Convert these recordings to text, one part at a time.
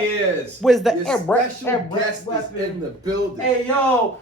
Is Where's the your special guest is in the building? Hey yo!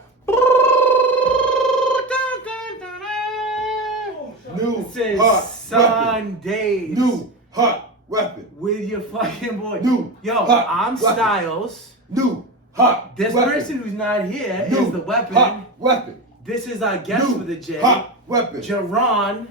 New This is hot Sundays. weapon. New hot weapon. With your fucking boy. New Yo, hot I'm weapon. Styles. New hot This weapon. person who's not here New is the weapon. hot weapon. This is our guest New for the J. hot weapon. Jaron,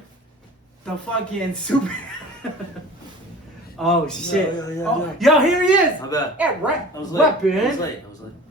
the fucking super. Oh shit! Yo, here he is. I bet. Yeah, right. I was late. Weapon. I was late.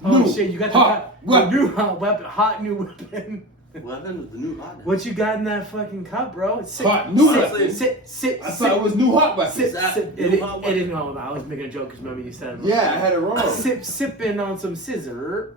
Oh New shit! You got hot the weapon. new hot weapon. Hot new weapon. Weapon with the new hotness. What you got in that fucking cup, bro? Sit, Hot new sit, weapon. sit. I thought it was new hot weapon. Sip, Is that sip. new hot weapon? It didn't know. I was making a joke because remember you said it. Yeah, I had it wrong. Sipping on some scissor.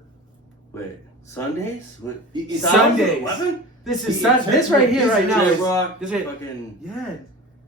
Wait, Sundays? Wait, It's Sundays. Weapon? This is He sun. This right here, right now. is- J-Rock, This right. fucking Yeah,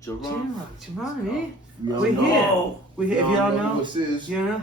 Jaron. Jaron, eh? Y'all We're know. here. We're here. If y'all who know, this is. you know,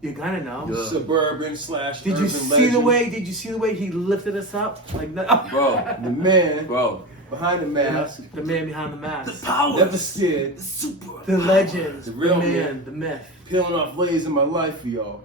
you gotta know. Yeah. Suburban slash Did you urban see legend. the way? Did you see the way he lifted us up? Like, Bro, The man bro. behind the mask, the man behind the mask, Power. never scared, Super. the legend, The real the man, man. the myth. peeling off layers in my life for y'all.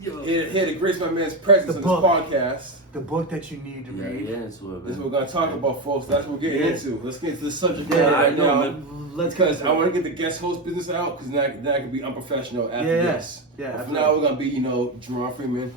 Yo. Here to grace my man's presence The on book. this podcast. The book that you need to Yeah, read. yeah, it's what, This is man. what we're gonna talk about, folks. That's what we're getting Yeah. into. Let's get into the subject Yeah, matter I right know, now. man. Let's Because I want to get the guest host business out, because then I can be unprofessional after Yeah. this. Yeah, But for absolutely. now, we're gonna be, Jaron Freeman,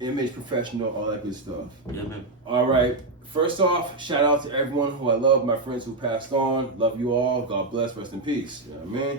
image professional, all that good stuff. Yeah, man. All right. First off, shout out to everyone who I love, my friends who passed on. Love you all. God bless. Rest in peace. You know what I mean?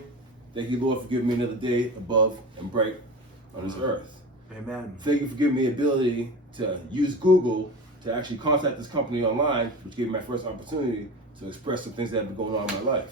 Thank you, Lord, for giving me another day above and bright on this earth. Amen. Thank you for giving me the ability to use Google to actually contact this company online, which gave me my first opportunity to express some things that have been going on in my life,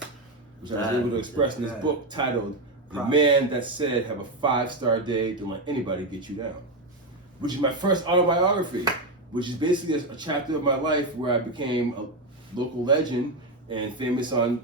which I was able to express in this book titled The Props. Man That Said Have a 5-Star Day, Don't Let Anybody Get You Down, which is my first autobiography, which is basically a chapter of my life where I became a local legend and famous on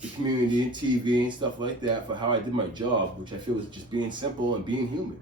the community and TV and stuff like that for how I did my job, which I feel was just being simple and being human.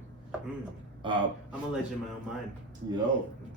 I'm a legend in my own mind.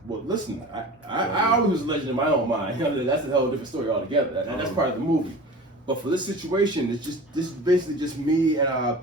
Well, listen, I always was a legend in my own mind. That's a whole different story altogether. That's part of the movie. But for this situation, this is basically just me and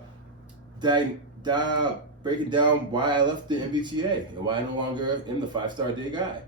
breaking down why I left the MBTA and why I no longer am the 5-star day guy.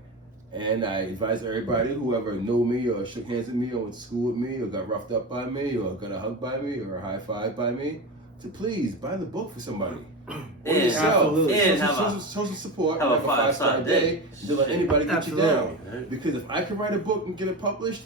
And I advise everybody, whoever knew me or shook hands with me or went to school with me or got roughed up by me or got a hug by me or a high five by me, to please buy the book for somebody. Or And yourself. absolutely. And Show some support. have a like 5-star day. Don't let anybody get you down. Absolutely. Because if I can write a book and get it published,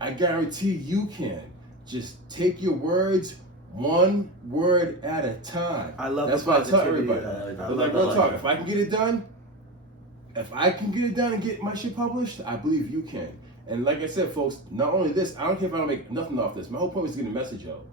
I guarantee you can. Just take your words one word at a time. I love That's the what I tell positivity. everybody. I But like real that. talk, if I can get it done, and get my shit published, I believe you can. And like I said, folks, not only this, I don't care if I don't make nothing off this. My whole point was to get a message out.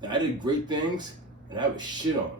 That I did great things and I was shit on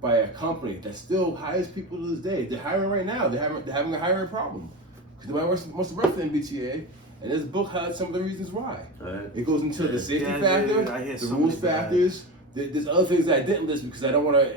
by a company that still hires people to this day. They're hiring right now. They're having a hiring problem. Because nobody wants to work for the MBTA. And this book highlights some of the reasons why. Right. It goes into the safety Yeah, factor, dude, I hear the so rules many bad. factors. There's other things that I didn't list because I don't want to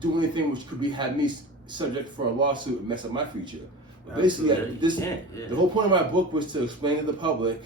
do anything which could have me subject for a lawsuit and mess up my future. But basically, Absolutely. the whole point of my book was to explain to the public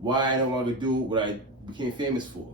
why I no longer do what I became famous for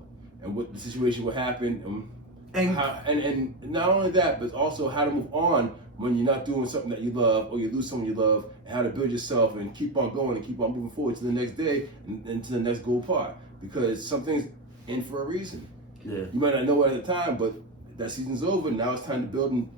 and what the situation would happen and not only that, but also how to move on when you're not doing something that you love or you lose someone you love, and how to build yourself and keep on going and keep on moving forward to the next day and to the next goal part. Because something's in for a reason. Yeah. You might not know it at the time, but that season's over. Now it's time to build and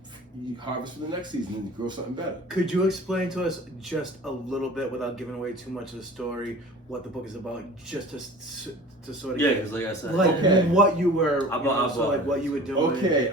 harvest for the next season and grow something better. Could you explain to us just a little bit, without giving away too much of the story, what the book is about, just to sort of Yeah, because like I said, like Okay. what you were, I bought- I bought what it. you were doing. Okay,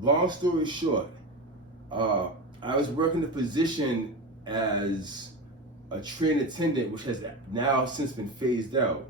long story short, I was working the position as a train attendant, which has now since been phased out.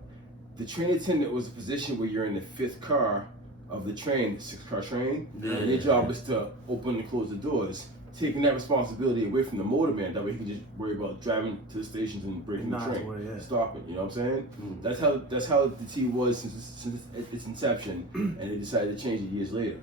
The train attendant was a position where you're in the 5th car of the train, 6-car train, and your job is to open and close the doors, taking that responsibility away from the motorman. That way he can just worry about driving to the stations and breaking the Nah, train, that's what it is. stopping. You know what I'm saying? Mm. That's how the T was since its inception, and they decided to change it years later.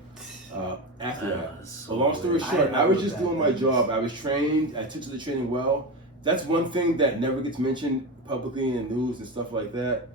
After that, so long story weird. short, I was just that. doing my job. I was trained. I took to the training well. That's one thing that never gets mentioned publicly in the news and stuff like that.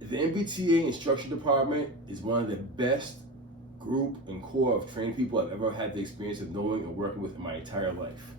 If the MBTA instruction department is one of the best group and core of trained people I've ever had the experience of knowing and working with in my entire life.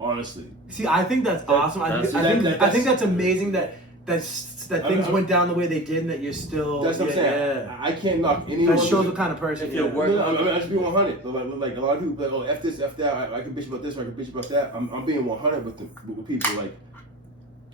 Honestly. See, I think that's awesome. I think that's amazing that things went down the way they did, and that you're still. That's what I'm saying. Yeah. I can't knock anyone. That shows what kind of person If you're you're. working- I'm just being 100. Like a lot of people be like, oh, F this, F that. I can bitch about this, or I can bitch about that. I'm being 100 with people. Like,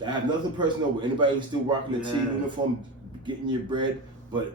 I have nothing personal with anybody who's still rocking the T uniform, getting your bread. But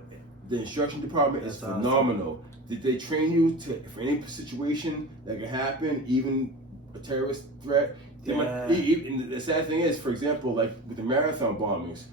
the instruction department is That's phenomenal. Did they train you for any situation that could happen, even a terrorist threat? And the sad thing is, for example, like with the marathon bombings,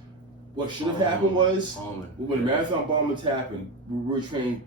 what should have happened was when the marathon bombings happened, we were trained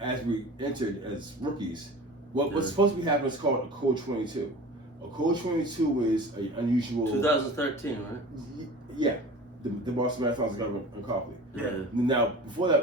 as we entered as rookies. What's supposed to be happening is called a Code 22. A Code 22 is an unusual. 2013, right? Yeah, the Boston Marathon's government in Copley. Yeah. Now,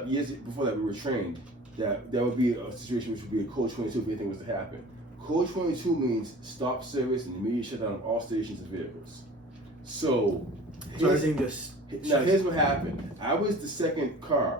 years before that, we were trained that there would be a situation which would be a Code 22 if anything was to happen. Code 22 means stop service and immediate shutdown of all stations and vehicles. So everything just. Now here's what happened. I was the second car.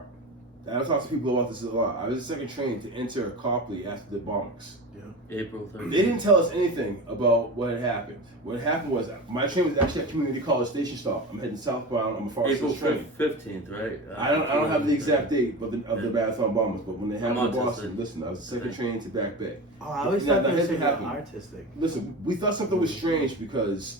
I talk to people about this a lot. I was the second train to enter Copley after the bombings. Yeah. April 3rd. They didn't tell us anything about what had happened. What happened was my train was actually at Community College Station stop. I'm heading southbound. I'm a far April train. 15th, right? I don't have the exact date of the marathon bombers, but when they happened in Boston, autistic. listen, I was the second train to Back Bay. Oh, I always thought that was artistic. Listen, we thought something was strange because,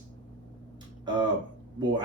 I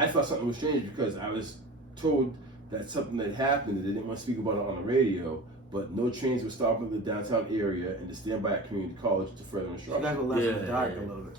thought something was strange because I was told that something had happened and they didn't want to speak about it on the radio, but no trains were stopping in the downtown area and to stand by at Community College to further You instruction. guys were left in the dark a little bit.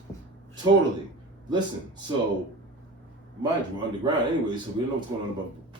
Totally. Listen, so, mind you, we're underground anyway, so we don't know what's going on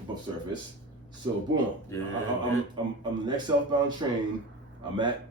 above surface. So, boom, I'm the next southbound train. I'm at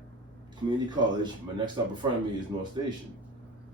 Community College. My next stop in front of me is North Station.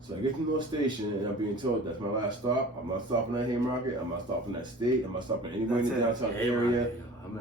So I get to North Station and I'm being told that's my last stop. I'm not stopping at Haymarket. I'm not stopping at State. I'm not stopping anywhere in the downtown area.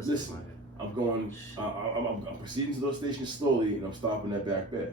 Listen, I'm going. I'm proceeding to those stations slowly, and I'm stopping at Back Bay.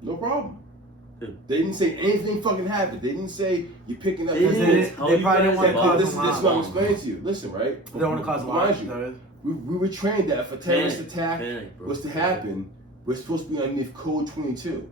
No problem. They didn't say anything fucking happened. They didn't say you're picking up. They probably didn't want to cause this is what I'm explaining to you. Listen, right? They don't want to cause alarm. We were trained that if a terrorist attack was to happen, we're supposed to be underneath Code 22,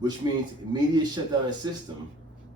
which means immediate shutdown of the system,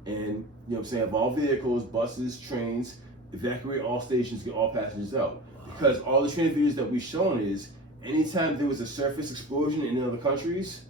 and you know what I'm saying, of all vehicles, buses, trains, evacuate all stations, get all passengers out. Because all the training videos that we've shown is anytime there was a surface explosion in other countries,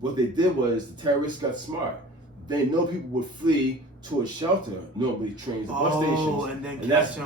what they did was the terrorists got smart. They know people would flee to a shelter, normally trains and bus stations. And that's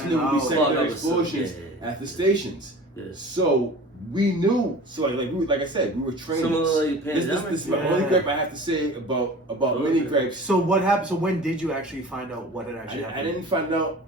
when they would be sending their explosions at the stations. So we knew. So like I said, we were trained. Similarly, this is my only gripe I have to say about mini gripes. So what happened? So when did you actually find out what had actually happened? I didn't find out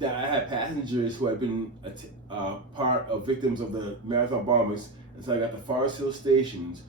that I had passengers who had been part of victims of the marathon bombings until I got to Forest Hill stations,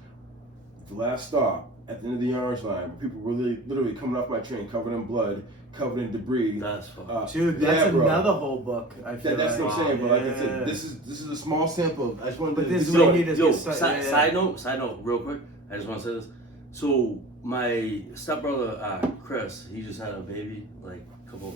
the last stop at the end of the Orange Line, where people were literally coming off my train covered in blood, covered in debris. That's fun. Dude, that's another whole book. That's what I'm saying. But like I said, this is a small sample. I just wanted to. But this is side note, real quick. I just want to say this. So my stepbrother Chris, he just had a baby, like couple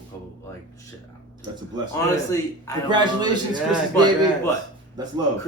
shit. That's a blessing. Honestly, congratulations, Chris's baby. But that's love.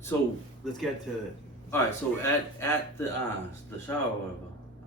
So let's get to it. All right, so at the shower or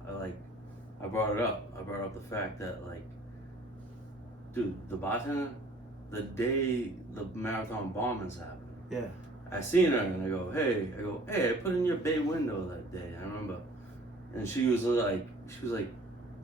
whatever, I brought it up. I brought up the fact that dude, the bartender, the day the marathon bombings happened, I seen her and I go, hey, I put in your bay window that day. I remember, and she was like,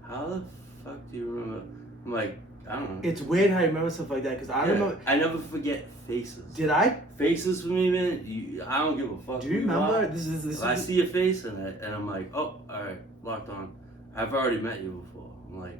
how the fuck do you remember? I'm like, I don't know. It's weird how you remember stuff like that because I remember. I never forget faces. Did I? Faces for me, man. I don't give a fuck. Do you remember? This I see your face and I'm like, oh, all right, locked on. I've already met you before. I'm like,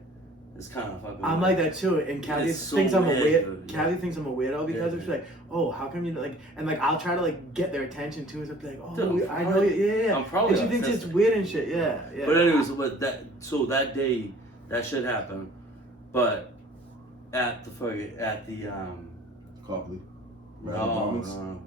it's kind of fucking. I'm like that too, and Kathy thinks I'm a weird. Kathy thinks I'm a weirdo because she's like, oh, how come you and I'll try to get their attention too, and so be like, oh, dude, I know, yeah. I'm probably. And she thinks it's weird and shit, yeah. But anyways, that day, that shit happened, but. At the Copley.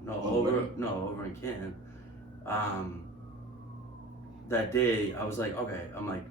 Over in Canton. That day I was like, okay, I'm like,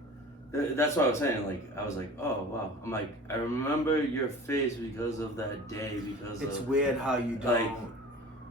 That's what I was saying. Like, I was like, oh wow. I'm like, I remember your face because of that day. Because It's of, weird how you don't. like,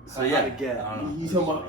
so how yeah. to get. I don't know. You talking about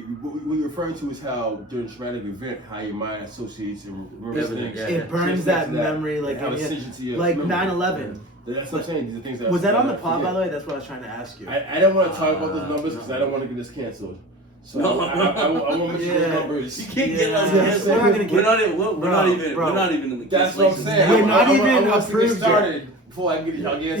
what you're referring to is how during a traumatic event, how your mind associates and remembers Everything, things. yeah. It burns that memory, like how it's essential to your like memory. 9/11. That's what I'm saying. These are things that Was that on the I pod, by forget. the way? That's what I was trying to ask you. I don't want to talk about those numbers because no. I don't want to get us canceled. So No. I want to make sure the numbers. You can't get us Yeah. canceled. We're not gonna get- We're not even. We're Bro. not even in the. That's what I'm cancellation saying. We're not even I want us to get approved started before I get y'all canceled.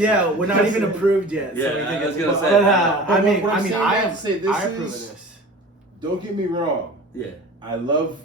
Yeah, we're not even approved yet. Yeah, so we I think was it's- gonna say, but, But I mean, what I'm saying I to say this I approve of is- this. Don't get me wrong. Yeah. I love.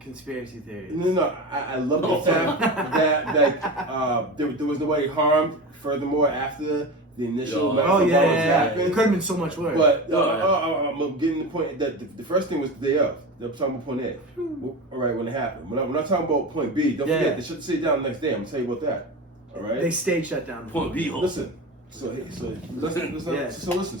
Conspiracy theories. No. I love the fact that there was nobody harmed. Furthermore, after the initial Oh, medical yeah. bombs It happened. could have been so much worse. But I'm getting the point that the first thing was the day of. They're talking about point A. All right, when it happened. We're not talking about point B. Don't forget, they shut the city down the next day. I'm going to tell you about that. All right? They stayed shut down. Point B. Listen. So listen. Yeah. So listen.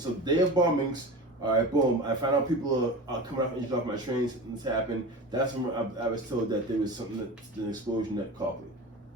So day of bombings. All right, boom. I found out people are coming off injured off my trains. And this happened. That's when I was told that there was something an explosion that caught me.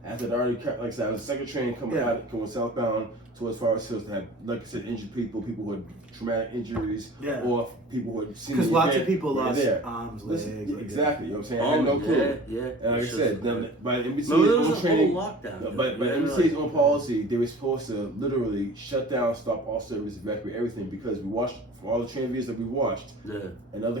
After it already, like I said, I was the second train coming southbound towards Forest Hills that had, like I said, injured people who had traumatic injuries, or people who had seen. Because lots of people lost arms, legs. Exactly. You know what I'm saying? I had no clue. Yeah. And like I said, then by the NBC's Remember, there was own a training, whole lockdown. by NBC's own policy, they were supposed to literally shut down, stop all service, evacuate everything because we watched for all the train videos that we watched. Yeah. In other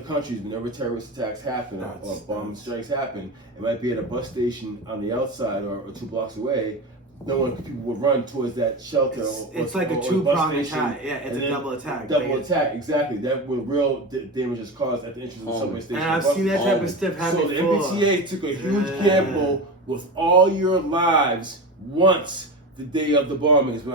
countries, whenever terrorist attacks happen or bomb strikes happen, it might be at a bus station on the outside or 2 blocks away. People would run towards that shelter. It's like a 2-pronged attack. Yeah, it's a double attack. Double attack, exactly. That when real damage is caused at the entrance of the subway station. And I've seen that type of stuff happen So the MBTA took a huge gamble with all your lives once the day of the bombings, what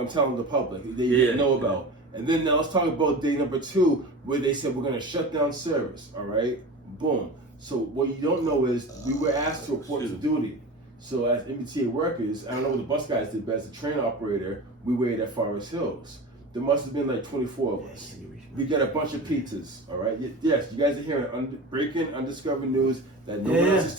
I'm telling the public, they didn't know about. And then now let's talk about day number 2, where they said we're going to shut down service, all right? Boom. So what you don't know is we were asked to report to duty. So as MBTA workers, I don't know what the bus guys did, but as a train operator, we waited at Forest Hills. There must have been like 24 of us. We got a bunch of pizzas, all right? Yes, you guys are hearing breaking, undiscovered news that no one else is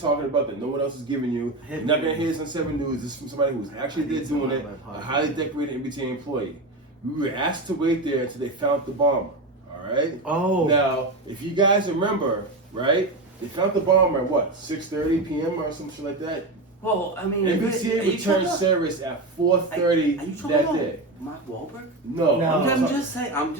talking about, that no one else is giving you. You're not going to hear this on 7 News. This is from somebody who's actually there doing it, a highly decorated MBTA employee. We were asked to wait there until they found the bomber, all right? Oh. Now, if you guys remember, right, they found the bomber at what, 6:30 p.m. or something like that? Well, I mean, MBTA returned service at 4:30 that day. Mark Wahlberg? No. I'm just saying. I'm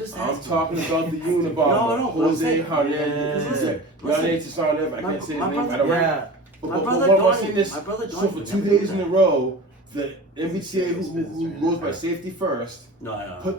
talking about the Unabomber. No, Jose Hernandez. Listen. I can't say his name. I don't Yeah. My brother so for 2 days in a row, the MBTA who goes by safety first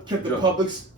kept the public's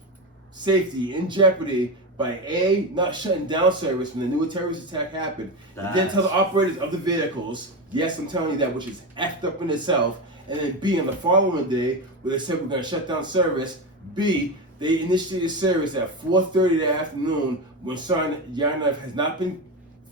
safety in jeopardy by not shutting down service when the new terrorist attack happened. And then tell the operators of the vehicles, yes, I'm telling you that, which is effed up in itself. And then B, on the following day, where they said we're going to shut down service, B, they initiated service at 4:30 that afternoon when Sergeant Yarnov has not been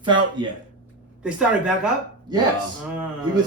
found yet. They started back up? Yes.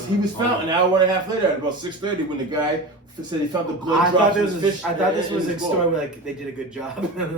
He was found an hour and a half later at about 6:30 when the guy said he found the blood drops in his fish. I thought this was a story where like they did a good job. They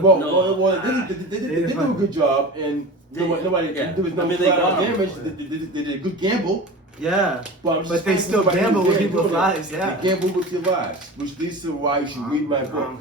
did do a good job, and there was no collateral damage. They did a good gamble. Yeah, but they still gamble with people's lives. Yeah, they gamble with your lives, which leads to why you should read my book.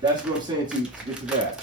That's what I'm saying to get to that.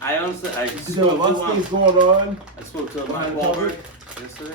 I honestly, There's a lot of things going on. I spoke to Mark Wahlberg yesterday.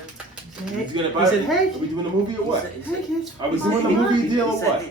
He's gonna buy it. Hey, are we doing a movie or what? Hey kids, are we doing a movie deal or what?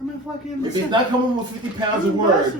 I'm a fucking. If it's not coming with 50 pounds of word,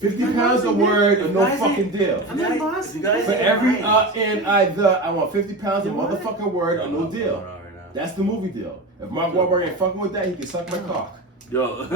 50 pounds of word and no fucking deal. I'm in Boston. For every and I want 50 pounds of motherfucking word and no deal. That's the movie deal. If Mark Wahlberg ain't fucking with that, he can suck my cock. Yo.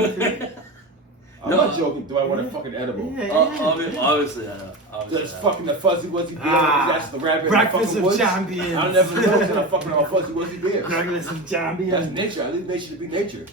I'm not joking. Do I want a fucking edible? Obviously. Just fucking the fuzzy wuzzy beer. That's the rabbit. Breakfast of woods. champions. I never know that I'm fucking on fuzzy wuzzy beer. Breakfast of champions. That's nature. I leave nature to be nature.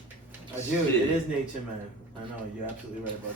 I do. It is nature, man. I know. You're absolutely right about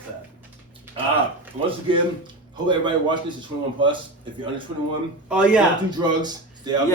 that. Once again, hope everybody watch this. It's 21 plus. If you're under 21, don't do drugs. Stay out.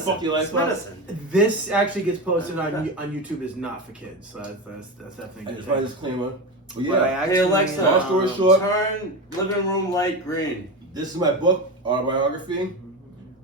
Fuck your life medicine. This actually gets posted on YouTube. Is not for kids. So that's definitely good. Just my disclaimer. Well, hey Alexa, long story short, turn living room light green. This is my book, autobiography.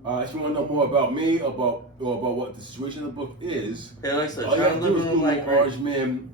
If you want to know more about me, or about what the situation of the book is, Hey, Alexa, all you try have to to do is live Google like Orange Man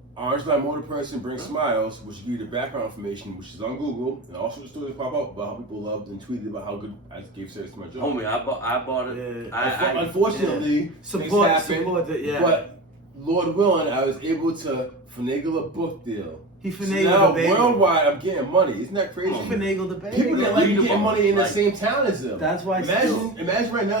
Motor Person Brings Smiles, which gives you the background information, which is on Google, and also the stories pop up about how people loved and tweeted about how good I gave service to my job. Homie, I bought it. Yeah. Unfortunately, Support happened, yeah. but Lord willing, I was able to finagle a book deal. He So finagled now the baby. worldwide, I'm getting money. Isn't that crazy? He finagled the baby. People that like getting money in the same town as them. That's why. Imagine right now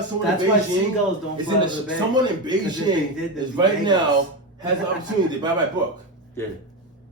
someone That's in why Beijing seagulls don't fly over the bay. someone in 'Cause if they Beijing did, they'd is be right Vegas. now has the opportunity to buy my book. Yeah.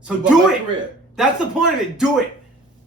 So Buy do my it. career. That's the point of it. Do it.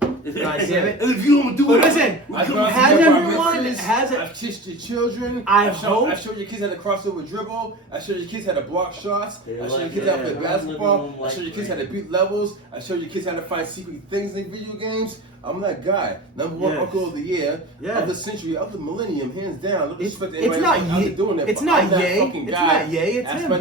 God damn it. If you don't do But it, listen, I've gone has to bar everyone mitzvahs, has it? I've kissed your children. I I've hope- showed your kids how to crossover dribble. I showed your kids how to block shots. Yeah, I showed your like, kids how to play yeah, basketball. I like, showed your kids how to beat levels. I showed your kids how to find secret things in video games. I'm that guy. Number one Yeah. uncle of the year, Yeah. of the century, of the millennium, hands down. No It's- disrespect to it's anybody not else out ye- there doing that. it's but not I'm that Ye. fucking It's guy. not Ye, it's Ask him. my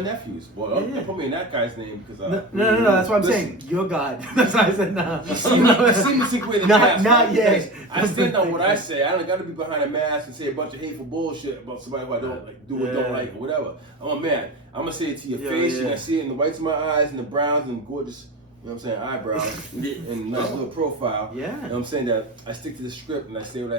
nephews. Well, Yeah. don't put me in that guy's name because No. That's what I'm Listen. saying. You're God. That's why I said no. You see me secretly in the Not- past, not right? yet. Because I stand on what I say. I don't got to be behind a mask and say a bunch of hateful bullshit about somebody who I don't like, do or don't Yeah. like or whatever. I'm a man. I'm gonna say it to your Yeah, face. yeah. You're gonna see it in the whites of my eyes and the browns and gorgeous, you know what I'm saying, eyebrows and nice little profile. Yeah. You know what I'm saying? That I stick to the script and I say what I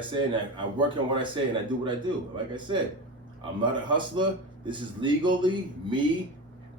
say and I work on what I say and I do what I do. Like I said, I'm not a hustler. This is legally me,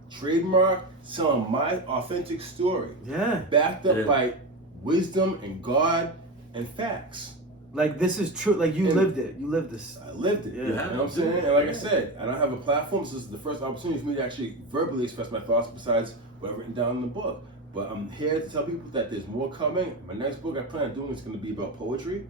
trademark, telling my authentic story, Yeah. backed up Yeah. by wisdom and God and facts. Like this is true. Like you And- lived it. You lived this. I lived it. Yeah. You know what I'm saying? And like I said, I don't have a platform, so this is the first opportunity for me to actually verbally express my thoughts besides what I've written down in the book. But I'm here to tell people that there's more coming. My next book I plan on doing is going to be about poetry.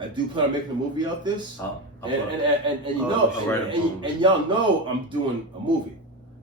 I do plan on making a movie out this. I'll And put it. you Oh, know, I'll write a poem. and y'all know I'm doing a movie.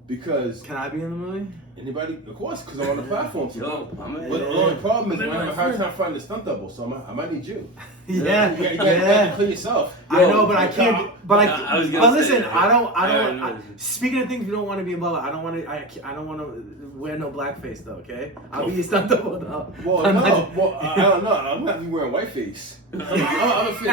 Because Can I be in the movie? anybody, of course, because I'm on the platform. Yo, I'm in. But the only problem is I'm I have a in hard my time finding a stunt double, so I might need you. Yeah. You gotta clean yourself. I know, but I can't. But I was I. gonna But say listen, that. I don't. Yeah, Speaking of things you don't want to be involved, I don't want to. I don't want to wear no blackface though. Okay, I'll be your stunt double though. Well, I'm no, not- well, I don't know. I'm not be wearing whiteface. I'm a fit.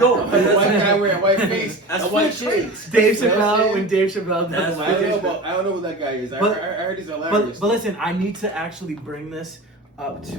Yo, I'm a white guy wearing white face That's and white fair shade. shades. Dave You know what I'm Chappelle saying? when Dave Chappelle does That's the I don't know white I don't know who that guy is. I But- heard he's hilarious. But listen, I need to actually bring this up to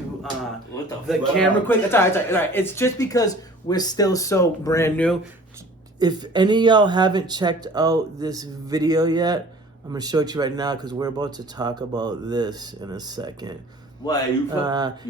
What the the fuck? camera quick. It's alright, it's alright. It's just because we're still so brand new. If any of y'all haven't checked out this video yet, I'm gonna show it to you right now because we're about to talk about this in a second. Why you?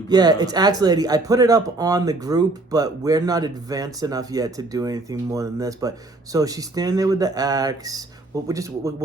Yeah, it's Axe Lady. I put it up on the group, but we're not advanced enough yet to do anything more than this. But so she's standing there with the axe. We're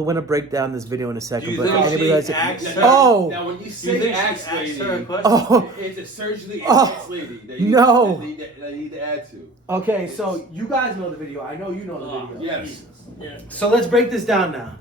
gonna break down this video in a second. Do you But think anybody she has asked her? Oh! Now when you You say think she axe asked lady, her a question? Oh! it's a surgically Oh. axe lady that you, No. that you need to add to. Okay, so you guys know the video. I know you know the video. Yes. Yeah. So let's break this down now.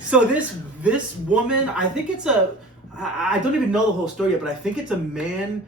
So this woman, I think it's I don't even know the whole story yet, but I think it's a man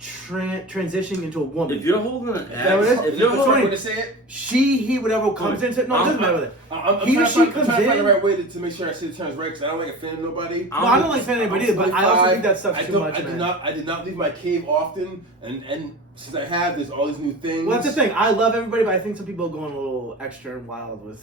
transitioning into a woman. If you're holding an that what it axe, is? if you're That's holding, right way to say it. She, he, whatever comes into no, it doesn't matter with it. I'm He or trying she to find, comes I'm trying to find in. the right way to make sure I say the terms right because I don't like offending nobody. Well, I don't like offending anybody either, but I also think that stuff's too much, man. I did not leave my cave often, and since I have, there's all these new things. Well, that's the thing. I love everybody, but I think some people are going a little extra and wild with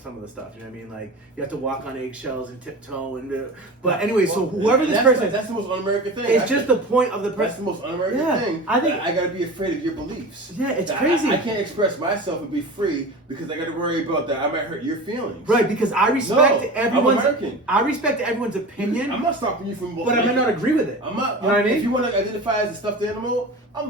some of the stuff. You know what I mean? Like you have to walk on eggshells and tiptoe and. But anyway, so whoever this person, that's the most un-American thing. it's just the point of the That's person. the most un-American Yeah, thing. I think- I gotta be afraid of your beliefs. Yeah, it's That crazy. I can't express myself and be free because I gotta worry about that. I might hurt your feelings. Right, because I respect No, everyone's. I'm American. I respect everyone's opinion, I'm not stopping you from. but I might not agree with it. I'm not. You know what I mean? If you want to identify as a stuffed animal, I'm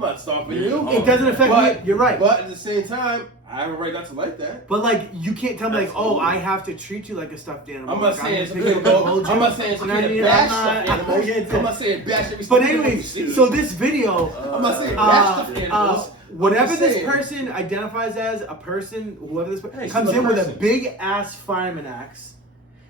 not stopping Yeah. you. It doesn't affect But me. You're right. But at the same time, I have a right not to like that. But like, you can't tell me like, oh, Absolutely. I have to treat you like a stuffed animal. I'm not Like, saying it's just okay gonna to hold I'm you. not saying it's You know what I okay to mean? bash I'm stuffed not- animals. I'm not saying bash every But stuffed animal you anyways, see. so this video, I'm not saying bash stuffed animals. whatever I'm just this saying. person identifies as, a person, whoever this person Hey, comes still in a with a person. big ass fireman axe,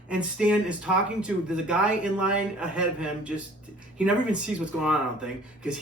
and Stan is talking to. There's a guy in line ahead of him. He never even sees what's going on. I don't think because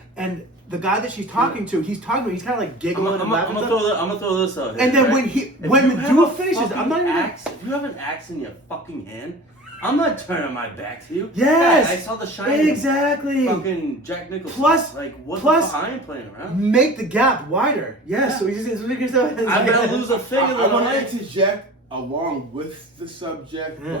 and the guy that she's talking to, he's talking to. He's kind of like giggling and laughing. I'm gonna throw this out here. And then right? when If when you the have dude a finishes, fucking I'm not even. axe. If you have an axe in your fucking hand, I'm not turning my back to you. Yes! I saw The Shining. Exactly. Fucking Jack Nicholson. Plus- like, what plus- the fuck? I ain't playing around. Make the gap wider. Yes. So you just make yourself. I'm gonna lose a finger. I want to interject along with the subject, Yeah. but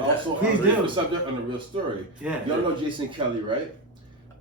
also Please on do. the subject on the real story. Yeah. Y'all know Jason Kelly, right?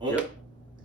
Yep.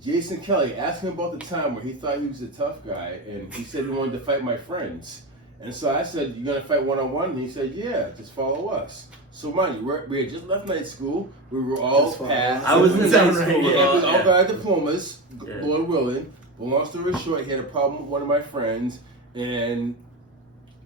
Jason Kelly, asked him about the time where he thought he was a tough guy, and he said he wanted to fight my friends. And so I said, "You gonna fight one-on-one?" And he said, "Yeah, just follow us." So mind you, we had just left night school. We were all Just follow passed. us. I was in Sound night right. school. Yeah, we all Yeah. got our diplomas, Yeah. Lord willing. But long story short, he had a problem with one of my friends, and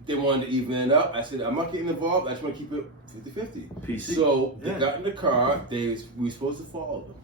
they wanted to even it up. I said, "I'm not getting involved. I just want to keep it 50-50. PC. So they Yeah. got in the car. We were supposed to follow them.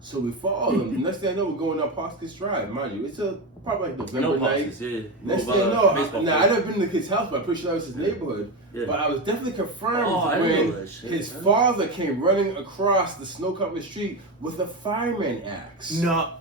So we followed them. The next thing I know, we're going down Poskus Drive. Mind you, it's probably like I know November night. Poskus, yeah. Next Move thing I out know, baseball now I field. never been to the kid's house, but I'm pretty sure that was his neighborhood. Yeah. But I was definitely confirmed Oh, I didn't when know that shit, his man. father came running across the snow-covered street with a fireman axe. No.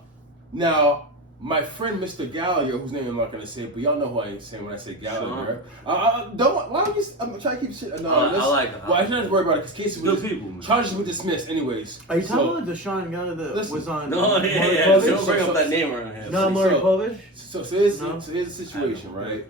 Now, my friend Mr. Gallagher, whose name I'm not gonna say, but y'all know who I ain't saying when I say Gallagher. Why don't you? I'm trying to keep shit anonymous. I like it. Well, I don't have to worry about it because cases Good were people, man. charges were dismissed, anyways. Are you So- talking about the Sean Gunner that Listen. was on? No, yeah, yeah. Maury Don't Povich? bring up that name around here. No, Maury Povich? So here's No? so here's the situation, I know. right?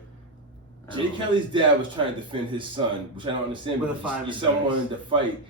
I J. know. Kelly's dad was trying to defend his son, which I don't understand. With a because fireman's his son axe. wanted to fight,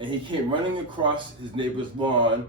and he came running across his neighbor's lawn,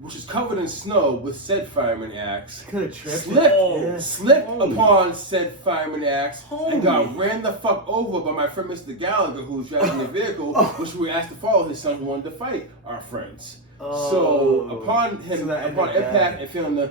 which was covered in snow, with said fireman axe. Could have tripped. Slipped, Yeah. slipped Homie. upon said fireman axe and got Homie. ran the fuck over by my friend Mr. Gallagher, who was driving the vehicle, Oh. which we were asked to follow his son who wanted to fight our friends. Oh. So upon him, So that upon ended impact bad. and feeling the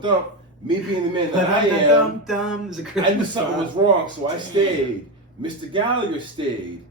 thump, me being the man that I am, Dum-dum-dum-dum is a I knew Christmas something song. was wrong, so I stayed. Mr. Gallagher stayed.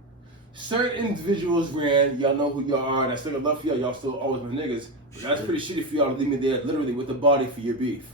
Certain individuals ran. Y'all know who y'all are, and I still got love for y'all. Y'all still always my niggas. But that's pretty shitty for y'all to leave me there, literally with the body for your beef.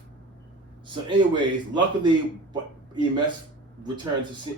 So, anyways, luckily, EMS returned to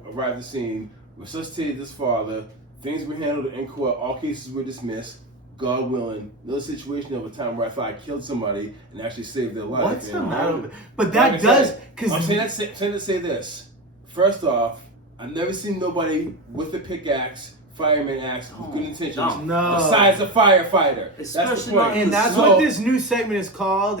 arrived at the scene, resuscitated his father. Things were handled in court. All cases were dismissed. God willing, no situation of a time where I thought I killed somebody and actually saved their life. What's the And matter? I'm- with- But that like I does, said, because I'm saying to say this. First off, I've never seen nobody with a pickaxe, fireman axe, with good intentions, No. besides a firefighter. That's the Especially point. not- and that's So, what this new segment is called.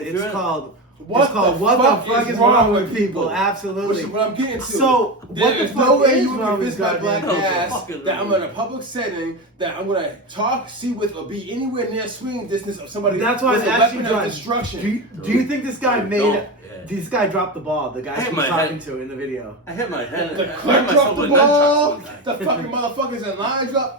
It's you're- called What the fuck is wrong with people? Absolutely. Which is what I'm getting to. So, what the There's fuck no way is you would wrong with convince my goddamn black people? ass Fuck is that wrong I'm with in a public setting, that I'm gonna talk, see with, or be anywhere near swinging distance of somebody That's why I with a asked you, weapon of John. destruction. Do you think this guy Don't. made? Yeah. This guy dropped the ball. The guy Hit he's my talking head. to in the video. I hit my head. The I hit clerk myself dropped the with ball. nunchucks one The time. fucking motherfuckers in line dropped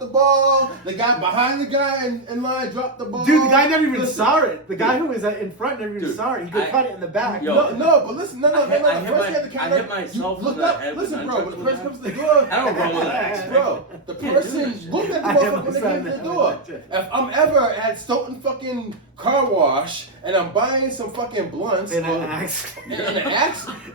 the ball. The guy behind the guy in line dropped the ball. Dude, the guy never even Listen, saw it. The guy who was in front never even Dude, saw it. He could I- cut it in the back. Yo. No, but listen, no. I hit The first thing my- you have to I count hit up, myself you look with a up. head with Listen, bro, nunchucks when the one person time. comes to the door, I don't run with that. bro, the Can't do person that shit. looked at the I hit motherfucker when they myself came to the with door. that shit. If I'm ever at Stoughton fucking car wash and I'm buying some fucking blunts In or- an axe. and an axe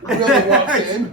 really walks in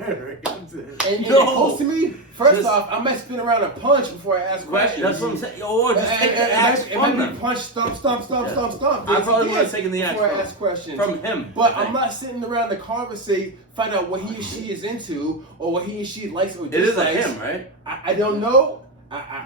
and No. it close to me, first Just- off, I might spin around and punch before I ask questions. That's what I'm saying. Or just take the axe It from might be them. punch, stomp. I probably would have taken the axe before I from ask questions. From him. But I'm not sitting around the conversation, find out what he or she is into or what he or she likes or It is a dislikes. him, right? I don't know.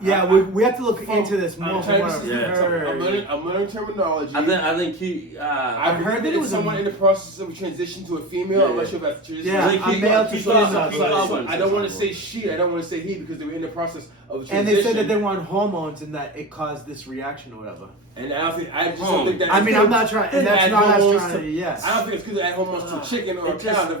Yeah, we have to look into this more. I'm from trying what to I've see. heard. I'm learning terminology. I think he. I heard heard that it was someone a- in the process of a transition to a female. Yeah, I'm not yeah. sure if that's true. Yeah, Like, a he- male he to thought- female. he thought So one I don't want to said say she. I don't want to say he because they were in the process of a transition. And they said that they were on hormones and that it caused this reaction or whatever. And I don't think I just don't think that. I mean, it's I'm good not trying, to and that's add not us hormones trying to. Yes. I don't think it's good to add hormones to a chicken or a It cow, just- never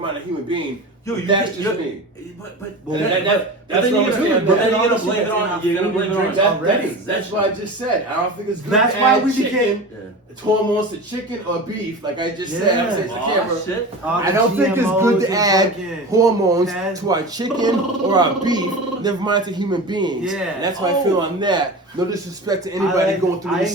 mind a human being. Yo, you That's get- just you- me. But Well, that's then what you're I'm gonna saying. but then And you're gonna honestly, blame it that's on enough you're gonna food blame and it on drinks That- already. That's what I just said. I don't think it's good That's to why add we chicken, became- hormones to chicken or beef, like I just said. I'm saying to the camera. Oh shit. All the I don't think it's good GMOs to and add fucking- hormones That- to our chicken or our beef, never mind to human beings. Yeah. And that's how I feel on that. No disrespect to anybody going through this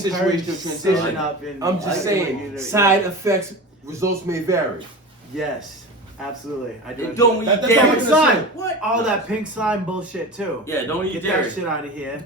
situation of transition. I'm just saying, side effects, results may vary. Yes, absolutely. I do. And don't eat That's Pink all I'm dairy. gonna slime. say. What? All that pink slime bullshit too. Yeah, don't eat Get dairy. that shit out of here.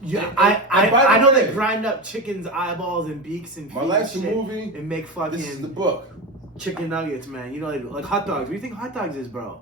Yeah, And by the I know way- they grind up chickens' eyeballs and beaks and My feet life's a and shit movie. and make This is the fucking book. chicken nuggets, man. You know, like hot dogs. What do you think hot dogs is, bro?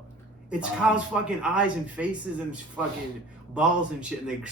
It's cows' fucking eyes and faces and fucking balls and shit, and they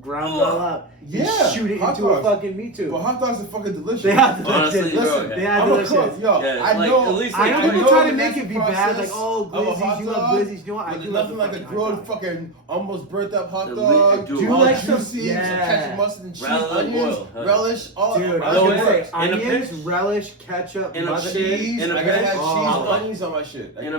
ground it all up. Yeah, and shoot it hot into a dogs. fucking meat tube. But hot dogs are fucking delicious. They are delicious. Honestly, bro, Listen, yeah. they are I'm a delicious. cook, yo. Yeah, I like, know. at least I know like, people know try to the make next it be bad, process like, oh, of a glizzies, hot you love dog. glizzies. You know what? I There's do love nothing the like a fucking hot grilled dog. fucking almost burnt up hot The dog. lit- dude, Do you all like some- juicy, yeah. ketchup, mustard, and cheese, Relish onions, oil, huh? relish, all. Dude, I all was know gonna that what? say works. In a onions, pinch- relish, ketchup, in a mustard. Cheese. In a I gotta pinch? have cheese, Oh. onions on my shit. In a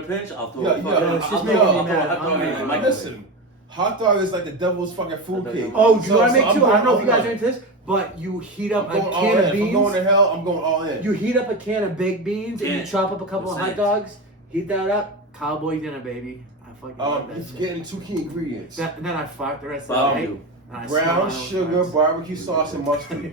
pinch, I'll throw Yo, a yo, fucking. it's just I'll making throw me a mad. hot dog in the I'm microwave. Listen, hot dog is like the devil's fucking food cake. Oh, do you know what I make I'm too? going I don't know if you all guys are in. into this, but you heat I'm up going a all can in. of If I'm beans. going to hell, I'm going all in. You heat up a can of baked beans and you Yeah. chop up a couple of hot Same. dogs. Heat that up. Cowboy dinner, baby. I fucking love that It's shit. getting two key ingredients. Then I fuck the rest of the Barbecue. day. and I Brown smell sugar, my barbecue sauce, and mustard.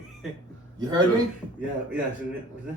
You heard me? Yeah, yeah. So was it?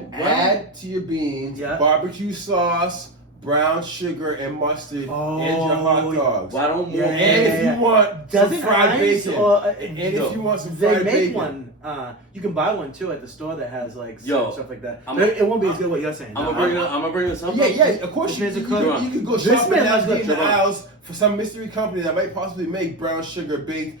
Add to your beans, Yeah. barbecue sauce, brown sugar, and mustard in your hot dogs. Why don't more? Yeah. And if you want some Doesn't fried Heinz bacon, or, and if you want some they fried make bacon, one. You can buy one too at the store that has like Yo, stuff like that. I'm- But it won't be as good what you're saying. I'm gonna bring this up. yeah, of course This you, man's you, a cook. you could go This shopping man down loves in the good. aisles for some mystery company that might possibly make brown sugar baked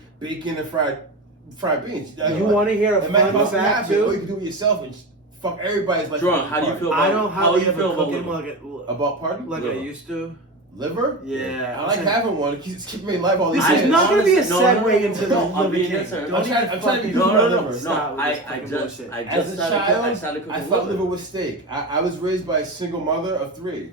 bacon and fried beans. You want to hear a It might fun possibly fact happen, or you too? can do it yourself and just fuck everybody's like. Jerron, how do you feel about? I don't how hardly do you ever feel cook about anymore liver? About pardon? like I Liver. used to. Liver? Yeah, I like having one. It's keeping me alive all these This years. is not going to be a Honestly, no, segue into the no, I'm liver being king. answered. Don't I'm trying even to be fucking good No, with no, liver. stop with I this fucking just bullshit. As a started child, cooking I thought liver was steak. I was raised by a single mother of three.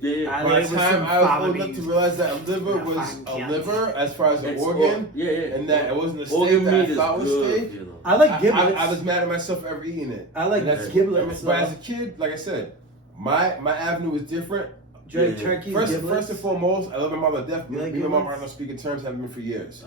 Yeah, I By like the with time some I was fava old enough to beans. realize that a liver Yeah, was fine, a yeah. liver as far as an It's organ, yeah, and that it wasn't a steak organ that I meat is thought was good steak. for you, though. I like giblets. I was mad at myself for ever eating it. I like And that's giblets. But as a kid, like I said, my avenue was different. Jerry Yeah. turkey First giblets. and foremost, I love my mother to death. You Me like and my mom giblets? are not speaking terms, haven't been for years.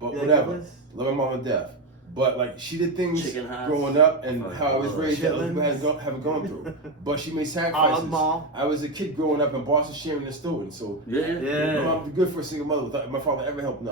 But You like whatever. giblets? Love my mom to death. But like she did things Chicken hots. growing up and how I was raised that other people Chitlins. haven't gone through. But she made Olive sacrifices. Mall. I was a kid growing up in Boston, Sharon, and Stoughton. So Yeah, Yeah. my mom was good for a single mother without my father ever helped.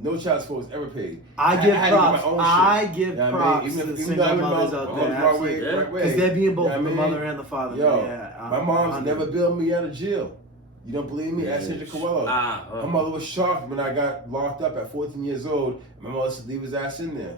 No child support was ever paid. I give had to get my props. own shit. I give You know what I mean? props Even to if- the even single though I was mothers my- out I there. was my way, Yeah. right way. Because they're being both You know the what I mean? mother and the father. Yo, Yeah, my mom's I'm- never bailed me out of jail. You don't believe me? Ask Sandra Coelho. My mother was shocked when I got locked up at 14 years old. My mother said, leave his ass in there.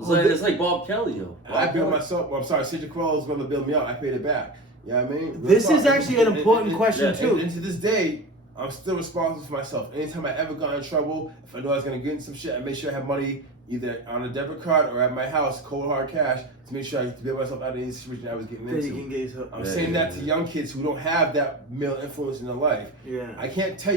It's like Bob Kelly, yo. I bailed myself. Well, I'm sorry, Sandra Coelho was going to bail me out. I paid it back. You know what I mean? Real This talk. is actually an important question, And too. to this day, I'm still responsible for myself. Anytime I ever got in trouble, if I know I was going to get in some shit, I make sure I have money either on a debit card or at my house, cold hard cash, to make sure I bail myself out of any situation I was getting That you can into. get yourself- I'm saying that to young kids who don't have that male influence in their life. Yeah. I can't tell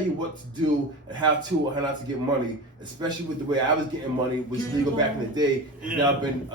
you what to do and how to or how not to get money, especially with the way I was getting money, which was legal back in the day. It's now been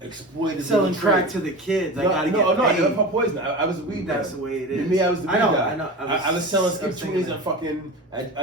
exploited. Selling legal crack trade. to the kids. I No, gotta no, get I paid. never put poison. I was a weed guy. That's the way it To is. me, I was the weed I know, guy. I know. I was selling skip I'm saying 20s that.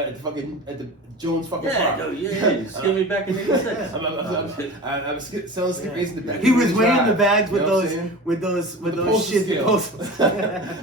and fucking at the Jones fucking Yeah, park. yo, yeah. Skip me back in '86. I was selling skip 8s in the back. He was of weighing drive. the bags with You know what I'm those saying? with those The shit postal scales.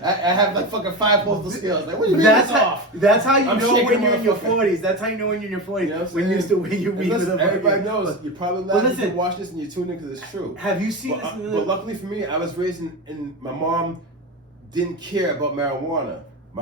I have like fucking 5 postal scales. Like, what do you mean That's it's how, off? that's how you I'm know shaking when the you're in your motherfucker. 40s. That's how you know when you're in your 40s. You know what I'm when you saying? used to weigh your And weed with listen, a everybody fucking- knows. You're probably But laughing listen- to watch this and you tune in because it's true. Have you seen But, this? but luckily for me, I was raised in my mom didn't care about marijuana.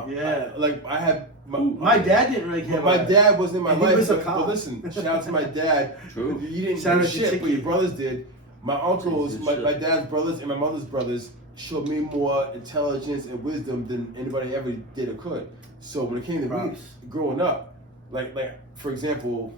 Yeah. I had my dad didn't really care my about it. dad wasn't in my And he life. was a but cop. listen, shout out to my dad. True. You didn't Shout do out to shit, but Chicky. your brothers did. My uncles, Jesus my shit. dad's brothers, and my mother's brothers showed me more intelligence and wisdom than anybody ever did or could. So when it came to me Props. growing up, like for example,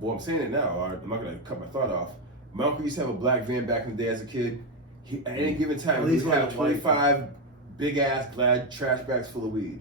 well, I'm saying it now. All right, I'm not gonna cut my thought off. My uncle used to have a black van back in the day as a kid. At any given time, At he least would one have of the white 25 big ass glad trash bags full of weed.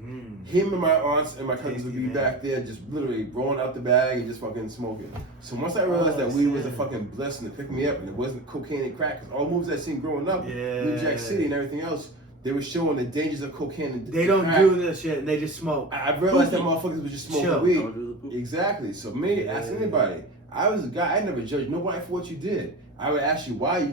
Mm. Him and my aunts and my cousins would Tasty, be man. back there just literally rolling out the bag and just fucking smoking. So once I realized that weed was a fucking blessing to pick me up and it wasn't cocaine and crack, 'cause all the movies I seen growing up, New Jack City and everything else, they were showing the dangers of cocaine and They don't crack. do this shit. They just smoke. I realized that motherfuckers was just smoking Chill. weed. Don't do the poop. Exactly. So me, Yeah. ask anybody. I was a guy, I never judged nobody for what you did. I would ask you why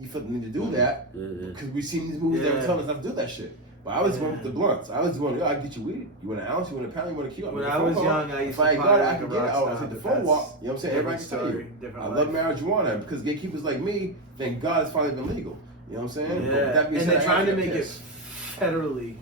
you felt the need to do that. Yeah, yeah. Because we seen these movies that were Yeah. telling us not to do that shit. But I was the one Yeah. with the blunts. I was the one, yo, I can get you weed. You want an ounce, you want a pound, you want a kilo. When make a I phone was call. young, I used If to I ain't party got it, I like can a get it. rock I'll star, take the but phone that's walk. You know what I'm saying? Everybody can tell different you. story, different I life. love marijuana because gatekeepers like me, thank God it's finally been legal. You know what I'm saying? But with Yeah. that being And said, they're I trying to gotta make get it pissed. federally.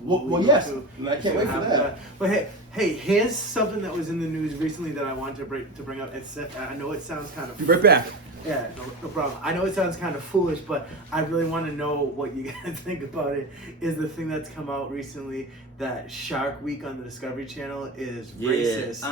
Well, yes, and I can't wait for that. But hey, here's something that was in the news recently that I wanted to bring up. I know it sounds kind of. Be right back. Yeah, no problem. I know it sounds kind of foolish, but I really want to know what you guys think about it. Is the thing that's come out recently that Shark Week on the Discovery Channel is racist?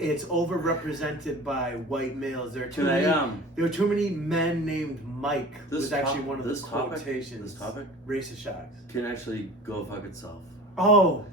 It's overrepresented by white males. There are too many men named Mike. This was actually one of the quotations. This topic, racist sharks, can actually go fuck itself. Oh.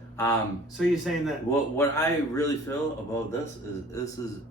So you're saying that? What I really feel about this is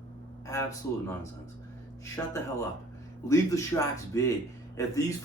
absolute nonsense. Shut the hell up. Leave the sharks be. If these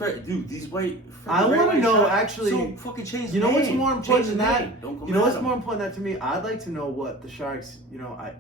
white, I want to know sharks, actually. So fucking change. You know what's more important than that? You know what's more important than that to me? I'd like to know what the sharks,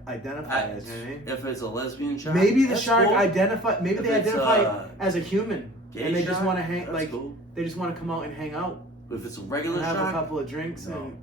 identify as. You know what I mean? If it's a lesbian shark, maybe the shark cool. identify. Maybe they identify as a human, and they shark, just want to hang. Like cool. they just want to come out and hang out. If it's a regular have shark, a couple of drinks, and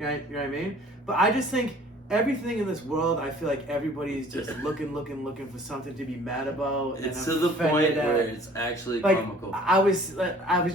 you know what I mean. But I just think everything in this world, I feel like everybody's just looking for something to be mad about. It's to the point where it's actually comical. I was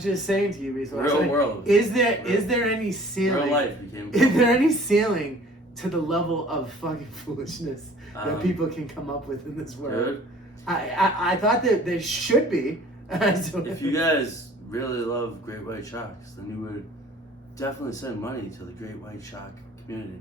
just saying to you recently. Real world. Is there any ceiling? Real life became. Is there any ceiling to the level of fucking foolishness that people can come up with in this world? Good. I thought that there should be. If you guys really love great white sharks, then you would definitely send money to the great white shark community.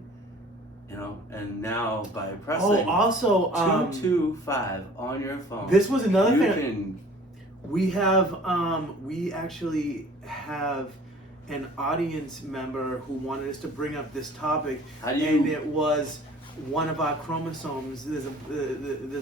And now by pressing 225 on your phone, this was another thing. We actually have an audience member who wanted us to bring up this topic, and it was one of our chromosomes.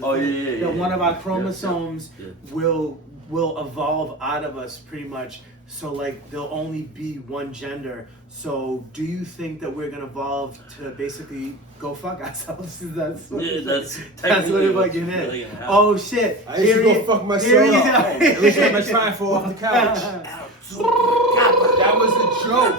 One of our chromosomes will evolve out of us pretty much. So there'll only be one gender. So do you think that we're gonna evolve to basically go fuck ourselves? That's what it's fucking is. Oh shit! I used to go fuck myself. At least I'm trying to fall off the couch. That was the joke.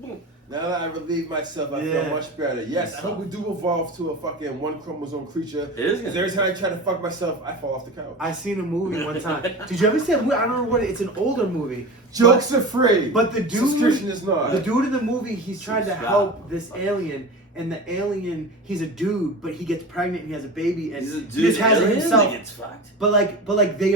Boom. Now that I relieve myself, I feel much better. Yes, I hope we do evolve to a fucking one chromosome creature. It is. Because every time I try to fuck myself, I fall off the couch. I seen a movie one time. Did you ever see that movie? I don't know what it's an older movie. Jokes are free. But the dude, subscription is not. The dude in the movie, he's trying to help this alien. And the alien, he's a dude, but he gets pregnant and he has a baby, and he just has it himself. Gets fucked. But they.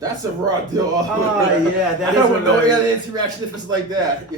That's a raw deal. Yeah, that I don't want no alien interaction if it's like that,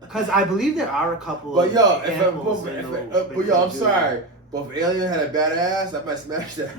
Because I believe there are a couple. But animals I'm sorry. But if Alien had a badass, I might smash that.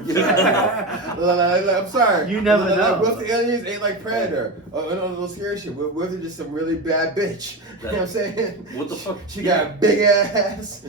I'm sorry. You never know. What if the aliens ain't like Predator? Or no scary shit. What if they're just some really bad bitch? You know what I'm saying? What the fuck? She got a big ass.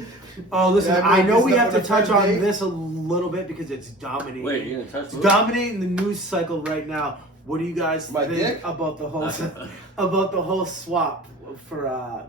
Oh, listen, I know we have to touch on this a little bit because it's dominating. Wait, you're gonna touch it? Dominating the news cycle right now. What do you guys think about the whole swap for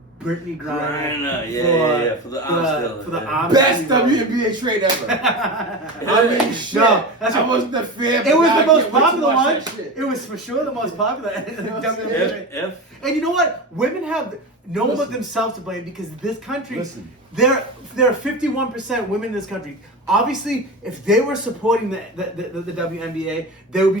Brittany Griner? For the arms. Best WNBA trade ever. I mean, shit. No, I wasn't a fan. It was the most popular one. It was for sure the most popular. And you know what? Women have no one but themselves to blame because this country. There are 51% women in this country. Obviously, if they were supporting the WNBA, they would be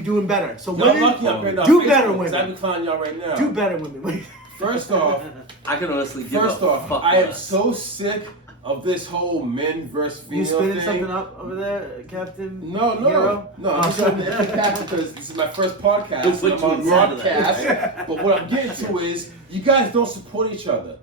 doing better. So women, do better, women. I'm clowning y'all right now. Do better, women. First off, I can honestly give First off, I am so sick of this whole men versus female thing. You spinning something up over there, Captain? No. I'm just trying to podcast because this is my first podcast. I'm on broadcast. But what I'm getting to is, you guys don't support each other.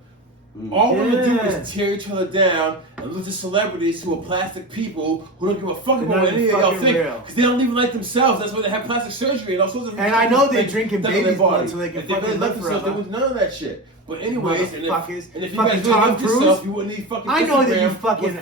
All we're gonna do is tear each other down and look at celebrities who are plastic people who don't give a fuck about what any of y'all think because they don't even like themselves. That's why they have plastic surgery and all sorts of. And I know they're drinking baby's blood so they can fucking live forever. There was none of that shit. But anyways, and if you guys really Tom loved yourself, you wouldn't need fucking. I know that you fucking.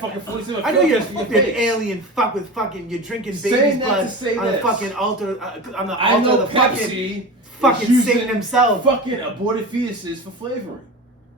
I know you're a fucking alien. Fuck with fucking. You're drinking baby's blood on the fucking altar. On the altar of the fucking Satan himself. Fucking aborted fetuses for flavoring.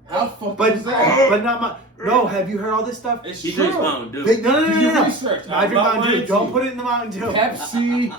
How fucked is that? But not my. No, have you heard all this stuff? It's he true. drinks Mountain Dew. No. Research. I drink Mountain Dew. Don't put it in the Mountain Dew. Pepsi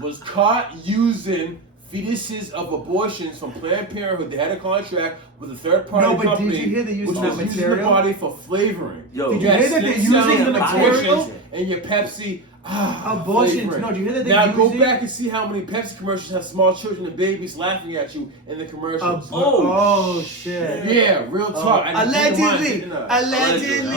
was caught using fetuses of abortions from Planned Parenthood. They had a contract with a third-party company. Did you hear they're using that material? Using the body for flavoring. Yo, did you hear that they're using the material? And your Pepsi. Abortion. No, do you hear that they Now go using- back and see how many Pepsi commercials have small children and babies laughing at you in the commercials. Oh shit. Yeah, real talk. I didn't think of mine, didn't I? Allegedly.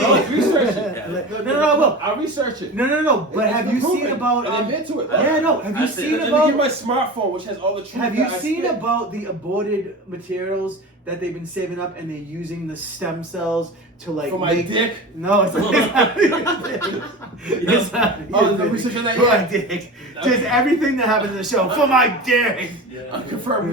No, research it. No. I'll research it. No. But have you seen about? And admit to it. Yeah, no. Have you seen Let me about? get my smartphone, which has all the truth. Have you that I seen spit. about the aborted materials that they've been saving up and they're using the stem cells to like For my make... dick? No, it's not It's not Oh, the research on that, for my yeah. dick. Just everything that happens in the show for my dick. Unconfirmed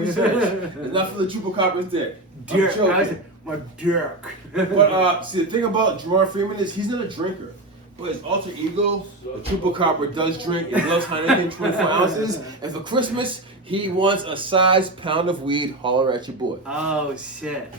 research. It's not for the chupacabras dick. I'm Dick. joking. I said, my dick. But see, the thing about Jaron Freeman is he's not a drinker. But his alter ego, the chupacabra, does drink and loves Heineken 24 ounces. And for Christmas, he wants a size pound of weed. Holler at your boy. Oh shit.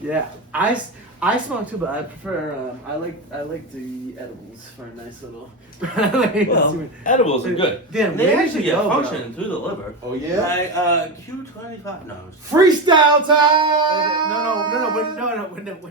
Yeah, I smoke too, but I prefer I like the edibles for a nice little. Well, edibles are good. Damn, they where did actually you get go, function through the liver. Oh, yeah? Q25. No. Freestyle time! No, we're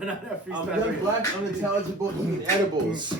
not at I'm freestyle. young, black, unintelligible, eating edibles.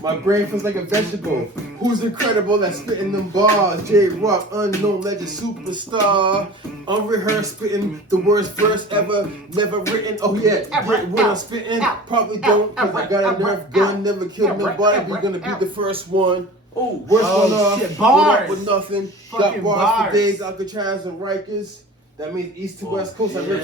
My brain feels like a vegetable. Who's incredible that's spitting them bars? J Rock, unknown legend, superstar. Unrehearsed, spitting the worst verse ever, never written. Oh yeah, get what I'm spitting? Probably don't, cause I got a Nerf gun, never killed nobody. We're gonna be the first one. Oh, Worst one off. shit, Went bars. up with nothing. Fucking Got bars bars. for days, Alcatraz and Rikers. That means east to west coast. I rip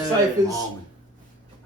ciphers.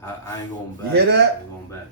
I ain't going back. You hear that? I ain't going back.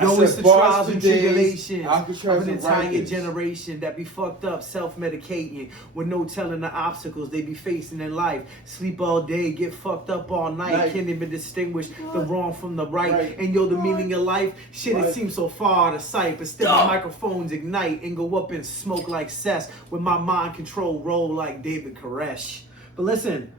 No, it's the trials and tribulations Alcatraz of an and entire Rikers. generation that be fucked up, self-medicating, with no telling the obstacles they be facing in life. Sleep all day, get fucked up all night, can't even distinguish the wrong from the right. And yo, the meaning of life, shit, it seems so far out of sight, but still my microphones ignite and go up in smoke like cess, with my mind control roll like David Koresh. But listen,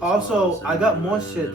also, I got more shit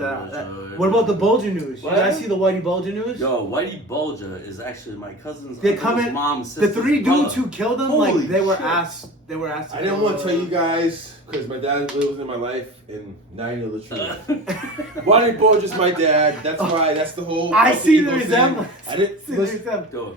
what about the Bulger news? You guys see the Whitey Bulger news? Yo, Whitey Bulger is actually my cousin's They come in. mom's The sister's 3 dudes brother. who killed him, Holy like they were shit. asked. They were asked. I didn't want to tell you guys because my dad lives in my life, and now you know the truth. Bonnie Bulger's my dad. That's why. That's the whole. I alter see ego the thing. resemblance. I didn't See the listen. resemblance. Go.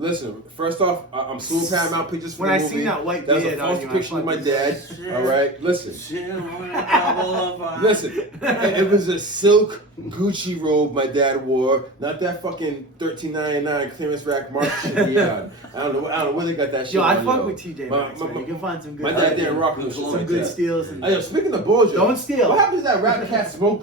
Listen, first off, I'm suing Paramount Pictures for When the I movie. seen that white That's a beard on false you, I depiction of my fucking- dad. Shit. All right, listen. Shit on a couple of eyes. Listen, it was a silk Gucci robe my dad wore, not that fucking $13.99 clearance rack mark shit he had. I don't know where they got that shit. Yo, I on, fuck with TJ My- Maxx, my- man. You can find some good. My dad didn't rock with shit some like good that. steals. And Hey, yo, speaking of Bulger, Don't steal. What happened to that rap cat Smoke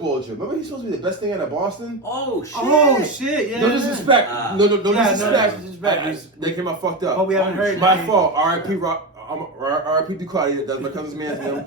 Bulger? Remember he's supposed to be the best thing out of Boston? Oh shit. oh shit! Yeah. No disrespect. No Yeah, no disrespect. disrespect. They came out fucked up. Oh, we haven't heard My that. fault. R.I.P. R.I.P. Ducati. That's my cousin's man's name.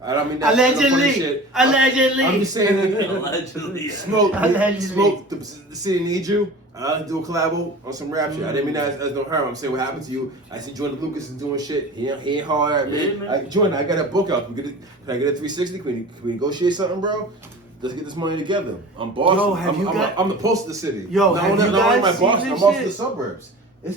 I don't mean that. Allegedly. Shit. Allegedly. I'm just saying. Allegedly. Smoke. Allegedly. Smoke. The city needs you. I do a collabo on some rap shit. I didn't mean that as no harm. I'm saying what happened to you. I see Jordan Lucas is doing shit. He ain't hard at me. Yeah, man. Jordan, I got a book out. Can I get a 360? Can we negotiate something, bro? Let's get this money together. I'm Boston. Yo, have you got- I'm the pulse of the city. Yo, not have only you not only guys my seen Boston, this I'm also shit? the suburbs. It's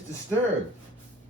disturbed.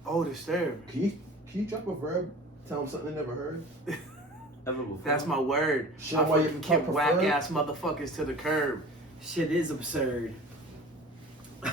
Oh, Disturbed. Can you drop a verb? Tell them something they never heard. Ever before. That's my word. Show I why you fucking kick prefer- whack ass motherfuckers to the curb. Shit is absurd.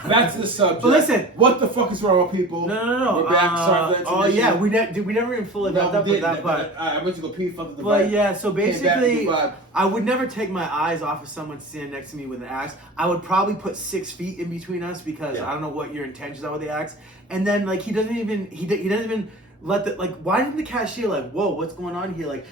Back to the subject. But listen. What the fuck is wrong with people? No. We're back. Sorry for that Oh yeah, intermission. we never even fully No, got up we with didn't. that, but. I went to go pee. Fuck the But vibe. yeah, so Came back with basically, the vibe. I would never take my eyes off of someone standing next to me with an axe. I would probably put 6 feet in between us because Yeah. I don't know what your intentions are with the axe. And then like he doesn't even let the like. Why didn't the cashier like, whoa, what's going on here? Like,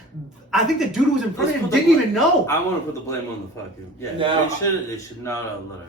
I think the dude who was in front of him Let's put didn't the- even know. I want to put the blame on the fucking. Yeah. No. They should not have let her.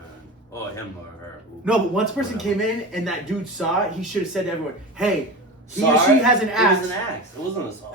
Or him or her. No, but once a person Whatever. came in and that dude saw it, he should have said to everyone, "Hey, he Saw or she it? has an It axe." was an axe. It wasn't a saw.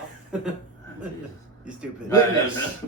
You stupid. Witness.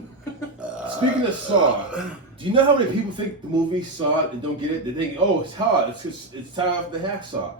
Speaking of Saw, do you know how many people think the movie Saw and don't get it? They think, oh, it's hard. It's tied off the hacksaw.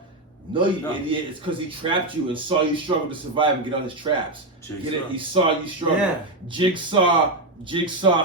No, you No. idiot. It's because he trapped you and saw you struggle to survive and get on his traps. Jigsaw. Get it? He saw you struggle. Yeah. Jigsaw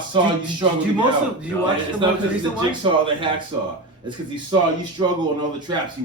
saw you struggle. Did you to get also out. did you No, watch It's the not most because he's a recent one? jigsaw or the hacksaw. It's because he saw you struggle and all the traps. He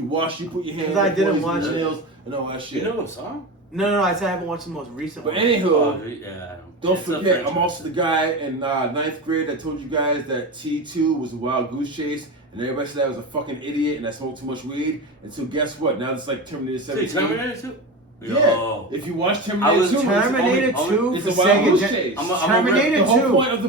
watched you put your hands. 'Cause I in didn't poison watch it. nails and all that You shit. know the song? No, I said I haven't watched the most recent But one. anywho. Oh, yeah. Don't It's a forget, I'm franchise. also the guy in 9th grade that told you guys that T2 was a wild goose chase, and everybody said I was a fucking idiot and I smoked too much weed. Until guess what? Now it's like Terminator 17. Terminator 2? Yeah. If you watch Terminator 2, Terminator 2 it's for a wild goose Sega chase. Terminator 2. The whole point of the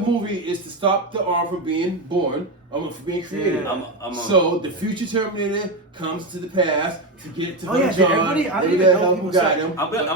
movie is to stop the arm from being born, from being created. Yeah. So the future Terminator comes to the past to get to Oh yeah, John. did everybody? I don't Maybe even that know help people got say. him.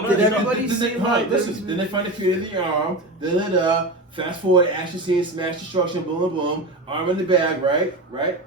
Did everybody see like listen, then they find the creator of the arm. Fast forward, action scene, smash destruction, boom, boom. Arm in the bag, right?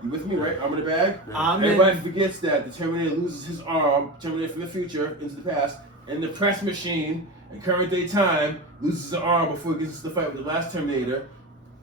You with me, right? Arm in the bag. Everybody forgets that the Terminator loses his arm. Terminator from the future into the past, and the press machine in current day time loses his arm before he gets into the fight with the last Terminator.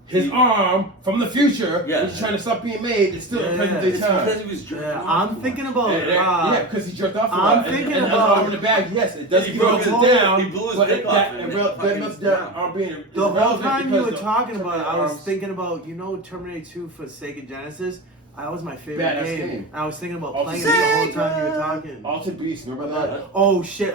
His arm from the future, which is trying to stop being made, is still in present day time. Because he was jerking off. I'm thinking about because he jerked off. I'm thinking about arm in the bag. Yes, it does. He broke it his down. He blew his But dick off. the whole time you were talking about it. I was thinking about Terminator 2 for Sega Genesis. That was my favorite game. I was thinking about playing it the whole time you were talking. Altered Beast, remember that? Oh shit,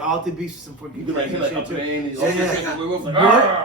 Altered Beast is some fucking You could like hit like up shit the too.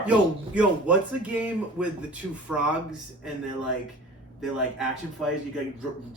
main. Yo, what's the game with the two frogs and they're like action fights? You can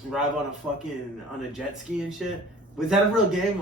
drive on a jet ski and shit. Was that a real game?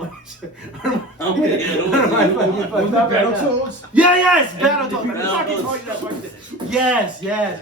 Battletoads? Yes, Battletoads. Yes. Yeah.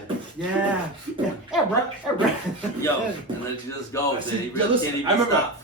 Yo, and then she just goes. He really can't even I remember. stop.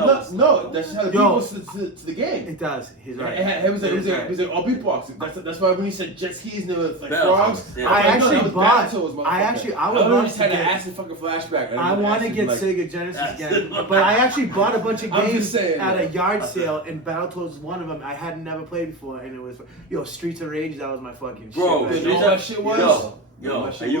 No, that's how the beat goes to the game. It does. He's right. It was like all beatbox. That's why when you said jet skis and there was like frogs. Yeah. I was would love just to had an get. acid fucking flashback. I want to get Sega Genesis again, but I actually bought a bunch of games at a yard sale, and Battletoads was one of them. I had never played before, and it was Streets of Rage. That was my fucking bro. shit. You know what shit was? Yo, are you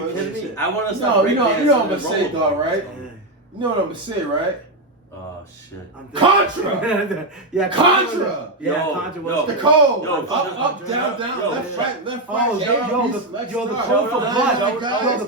kidding me? I want to No, start. you know what I'm gonna say, dog, right? You know what I'm gonna say, right? Oh shit. Contra! Yeah, Contra! Yeah, Contra was the code! Yo, up, down, left, right, the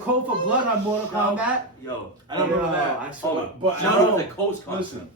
code for blood on Mortal Kombat. Yo, I don't remember that. But I know the coast. Listen,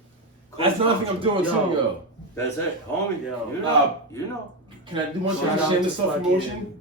that's another thing I'm doing too, yo. That's it, homie. Yo, you know. Can I do one thing to shameless self-promotion?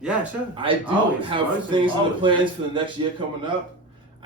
Yeah, sure. I do have things in the plans for the next year coming up.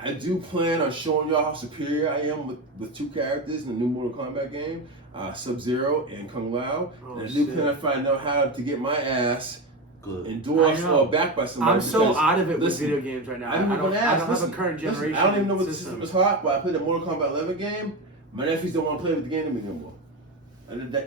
I do plan on showing y'all how superior I am with two characters in the new Mortal Kombat game, Sub-Zero and Kung Lao. And I do plan on finding out how to get my ass endorsed or backed by somebody. I'm so out of it with video games right now. I don't have a current generation. I don't even know what the system is hot, but I played a Mortal Kombat 11 game. My nephews don't want to play with the game anymore.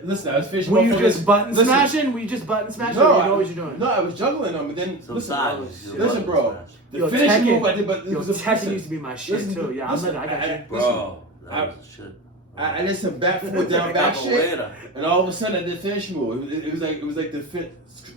Listen, I was fishing. Were you just button smashing? Or you know what you're doing? No, I was juggling them, and then listen, bro. The finishing move I did, but it was Tekken used to be my shit too. Yeah, I got you. Bro, that was shit. I did some back forward down back shit, and all of a sudden I did finish move. It was like the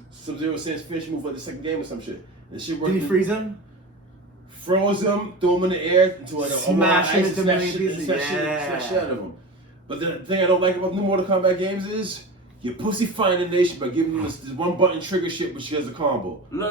Sub-Zero Sense finish move for the second game or some shit. And shit worked. Did he freeze him? Froze him, threw him in the air into like smash him into many pieces. Smash shit out of him. But the thing I don't like about the new Mortal Kombat games is you pussy find the nation by giving you this one button trigger shit which has a combo. No,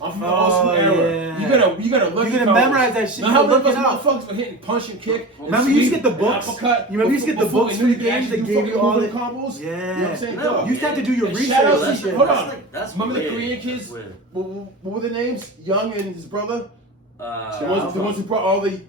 I'm from the awesome era. You gotta look. You gotta memorize that shit. Now how those motherfuckers were hitting punch and kick. Remember you used to get the books. You remember you used to get the books for the games that gave you all the combos. Yeah. You know what I'm saying? No, you used to have to do your research. Hold on. Remember the Korean kids? What were their names? Young and his brother. The ones who brought all the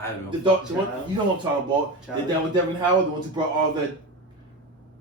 I don't know. You know what I'm talking about. They're down with Devin Howard, the ones who brought all the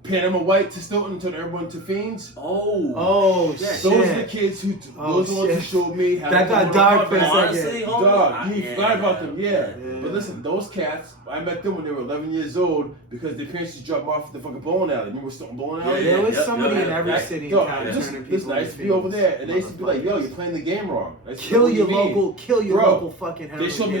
Panama White to Stilton and turned everyone to fiends. Oh, shit. Those are the kids who, those are the ones who showed me how that got dark for a second. Dog, you forgot about them, yeah. But listen, those cats, I met them when they were 11 years old because their parents just dropped them off at the fucking bowling alley. Remember Stilton Bowling Alley? There was somebody in every city in town turning people. Listen, I used to be over there, and they used to be like, yo, you're playing the game wrong. Kill your local fucking They showed me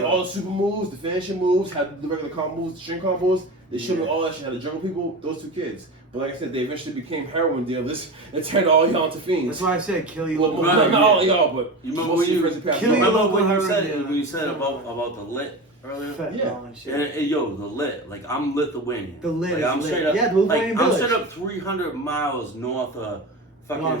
all the super moves, the finishing moves, how to do the regular combos, the string combos. They showed me all that shit, how to juggle people, those two kids. But like I said, they eventually became heroin dealers and turned all y'all into fiends. That's why I said kill your local. Not all y'all, but you remember when you kill your local when heroin. you said about the lit earlier? Yeah. And yo, the lit, like I'm Lithuanian. The lit, like, I'm lit. Straight up, yeah, the Lithuanian like, village. I'm straight up 300 miles north of fucking. I'm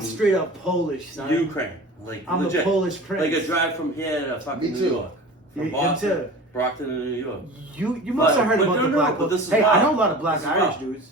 straight up Polish, son. Ukraine, like I'm legit. the Polish prince. Like a drive from here to fucking New York, from Boston, Brockton to New York. You must have heard about the black. Hey, I know a lot of black Irish dudes.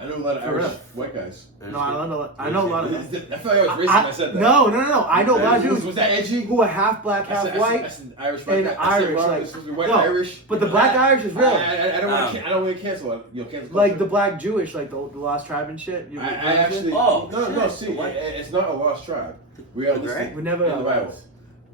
I know a lot of For Irish real. white guys. No, I know a lot of them. I feel like I was racist when I said that. No. I know a lot of dudes Was that edgy? who are half black, half white. I said Irish white. And I said Irish, wrong. like- It's supposed to be white no, Irish. but the black Irish is real. I don't want to. I don't want to cancel it. Cancel. Like culture. the black Jewish, like the lost tribe and shit. I actually. Oh, no. shit. See, it's not a lost tribe. We are The Grey? listed We never in the Bible.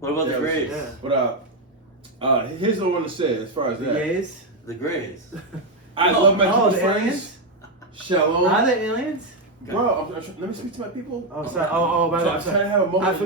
What about the Greys? Yeah. But here's what I want to say as far as The that. gays. The Greys. I love my Oh, Jewish the friends. aliens. Shalom. Are they aliens? Bro, let me speak to my people. Oh, sorry. Oh, my bad. I'm trying to have a moment.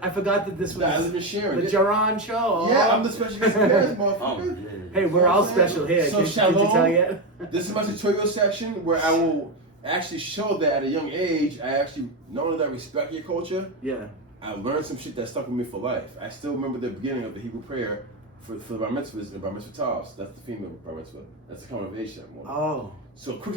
I forgot that this was I live in Sharon. the Jaron show. Oh. Yeah, I'm the special guest appearance, Oh, motherfucker. yeah. Hey, we're all special here. So Did you shalom. tell yet? This is my tutorial section where I will actually show that at a young age, I actually, not only that I respect your culture, Yeah. I learned some shit that stuck with me for life. I still remember the beginning of the Hebrew prayer for the bar mitzvahs and bar mitzvah tavs. That's the female bar mitzvah. That's the coming of age ceremony. Oh. So quick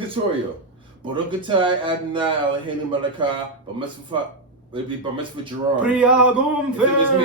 tutorial. Baruch atah Adonai Eloheinu melech bar mitzvah. It'd be bar mitzvah Jaron. Priyagum If it was me,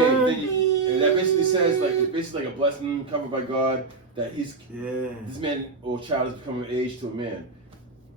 then and that basically says like it's basically like a blessing covered by God that he's Yeah. this man or child is becoming of age to a man.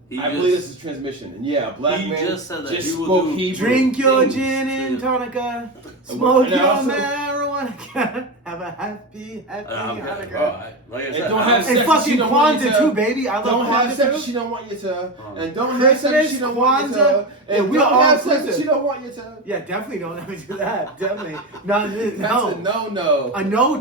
He I just- believe this is transmission. And yeah, a black He man just said that just he will spoke do- Hebrew. Drink your Things. gin and tonica. And Smoke your also- marijuana. Have a happy Hanukkah. Like I And said, don't have And sex if fucking she don't want you Kwanzaa to. too, baby. I love Don't have Kwanzaa sex too. if she don't want you to. Oh. And don't have sex if Christmas, she don't want you to. Kwanzaa, And and we don't are have sex if inclusive. she don't want you to. Yeah, definitely don't ever do that. Definitely. No, That's no. a no-no. A no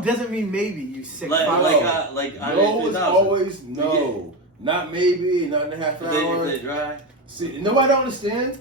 doesn't mean maybe, you sick like fuck. like No is always no. Not maybe, not in a half If they hour. dry. See, no, I don't understand.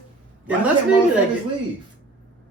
Why Unless can't maybe, motherfuckers like- leave?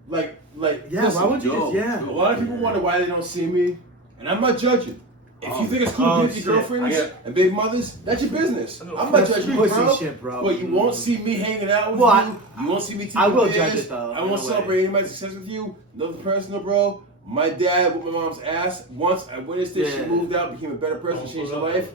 Like, Yeah, listen, why would you yo, just, yeah. a lot of people wonder why they don't see me, and I'm not judging. If you think it's cool Oh, to be with shit. your girlfriends I get- and big mothers, that's your business. I'm not That's judging you, pussy bro. shit, bro. But you won't see me hanging out with Well, you. You won't see me taking I will beers. judge it, though, I in won't a way. celebrate anybody's success with you. Nothing personal, bro. My dad whooped my mom's ass. Once I witnessed it, she Yeah. moved out, became a better person, changed her life.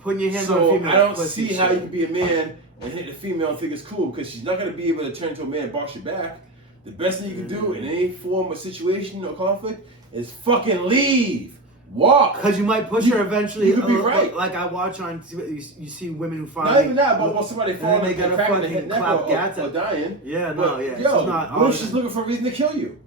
Putting your hands on a So female. I don't pussy see how shit. you can be a man and hit the female and think it's cool because she's not gonna be able to turn into a man and box your back. The best thing you can do in any form of situation or conflict is fucking leave. Walk. Because you might push her eventually. you could be right. Like I watch on, you see women who find. Not even that, but somebody then falling they and gotta cracking the fucking head neck clap or gats or up. dying. Yeah, But, no, yeah. Yo, It's not what all if she's looking for a reason to kill you?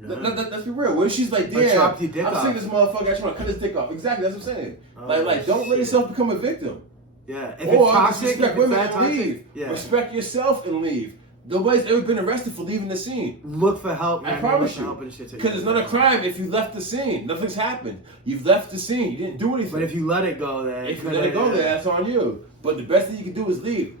Yeah. Let's be real. What if she's like, Or damn, chop your dick I'm off. seeing this motherfucker, I just want to cut his dick off. Exactly, that's what I'm saying. Oh, Like, don't let shit. yourself become a victim. Yeah. If Or it's toxic, respect if it's women that and toxic, leave. yeah. Respect yourself and leave. Nobody's ever been arrested for leaving the scene. Look for help, man. I promise Look for you. help and shit. Because it's not a crime if you left the scene. Nothing's happened. You've left the scene. You didn't do anything. But if you let it go, then If you let it go there, that's on you. But the best thing you can do is leave.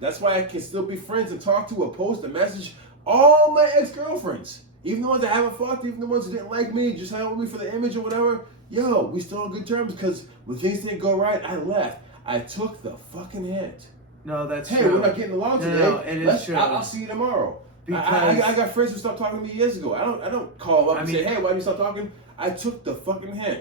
That's why I can still be friends and talk to or post a message. All my ex-girlfriends, even the ones that haven't fucked, even the ones who didn't like me, just hang out with me for the image or whatever, yo, we still on good terms because when things didn't go right, I left. I took the fucking hint. No, that's Hey, true. we're not getting along No, today. no, it is true. I'll see you tomorrow. Because- I got friends who stopped talking to me years ago. I don't call up and say, mean- hey, why did you stop talking? I took the fucking hint.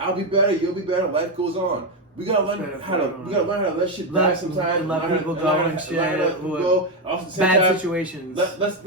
I'll be better, you'll be better, life goes on. We gotta learn how to let shit die sometimes. Let learn people how- go learn and how- shit. learn how to who are go. Also, at the same Bad time, situations. Let's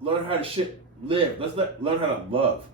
learn how to shit live. Learn how to love.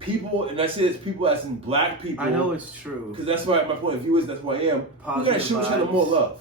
People, and I say this people as in black people. I know it's true. Because that's why my point of view is that's who I am. We gotta Positive show each other vibes. more love.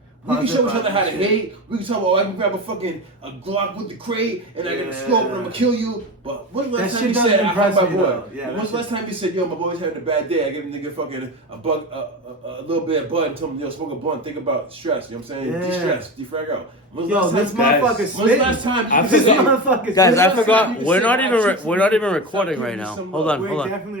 We can Positive show each other how to vibes, hate. We can talk about, oh, I can grab a Glock with the crate and I got a Yeah. scope and I'm gonna kill you. But when's the That last time shit you doesn't said, I impress have my me, boy? though. Yeah, When's that the last time you said, yo, my boy's having a bad day? I give him a nigga fucking a little bit of bud and tell him, yo, smoke a blunt, think about stress. You know what I'm saying? Yeah. De-stress, defrag out. When's the Yo, last this time- motherfucker Guys, When's the spitting. last time I you This forgot- said, motherfucker Guys, spitting. I When's the last time forgot. you We're said, not I even. should We're not even stop recording giving right you now. some Hold love. on. We're Hold on. definitely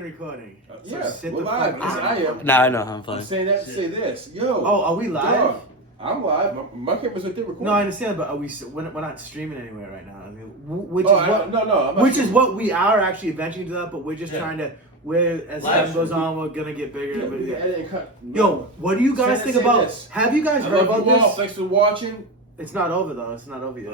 recording. So Yeah, sit we're the live. fuck Yes, down. I am. Nah, I know. I'm I'm fine. saying that to say this. Yo. Oh, are we live? dog, I'm live. My camera's right there recording. No, I understand, but we're not streaming anywhere right now. I mean, which Oh, is what no. I'm not which is streaming. what we are actually eventually do that, but we're just Yeah. trying to. As Live time goes stream. on, we're gonna get bigger. Yeah, but we yeah. can edit and cut. Yo, what do you guys Say think this, say about? this. Have you guys I heard love about you all. this? Thanks for watching. It's not over though. It's not over yet.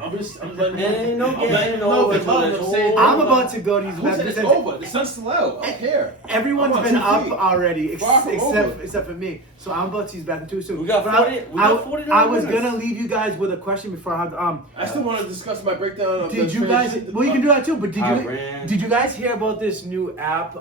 I'm letting you Ain't no I'm letting getting you know over it's till over. it's I'm saying- over. I'm about to go to these Who said it's websites. over? The sun's still out. I don't care. Everyone's I'm on been 2 up feet. already, Far from over. except for me. So I'm about to use bathroom too soon. We got But 49 I was minutes. gonna leave you guys with a question before I have I still want to discuss my breakdown of Did the you guys? transition- Well, you can do that too. But Iran. did you guys hear about this new app?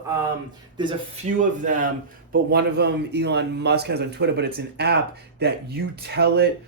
There's a few of them, but one of them Elon Musk has on Twitter. But it's an app that you tell it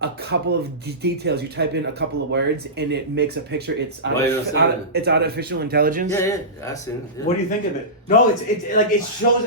a couple of details. You type in a couple of words, and it makes a picture. It's it's artificial intelligence. Yeah, I seen it. Yeah. What do you think of it? No, it's like it shows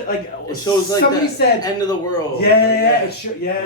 like somebody the said end of the world. Yeah,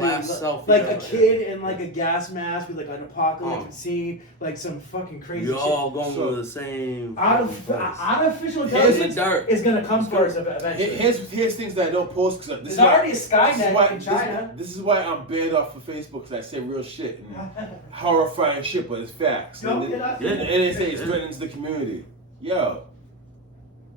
Last selfie like ever. a kid in like a gas mask with like an apocalyptic scene, like some fucking crazy. You're all shit. going to the same. Artificial Here's the intelligence dirt. is gonna come first eventually. Here's things that I don't post because There's already a Skynet in China. This is why I'm banned off of Facebook because I say real shit and horrifying shit, but it's facts. And they say it threatens the community. Yo,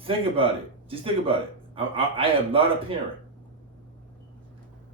think about it. Just think about it. I am not a parent.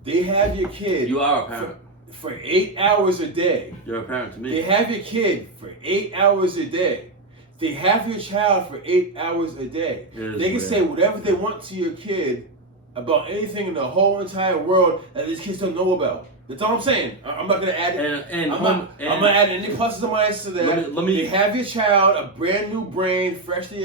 They have your kid. You are a parent. For 8 hours a day. You're a parent to me. They have your kid for 8 hours a day. They have your child for 8 hours a day. They can say whatever they want to your kid about anything in the whole entire world that these kids don't know about. That's all I'm saying. I'm not gonna add. I'm gonna add any pluses or minuses to that. They have your child, a brand new brain, freshly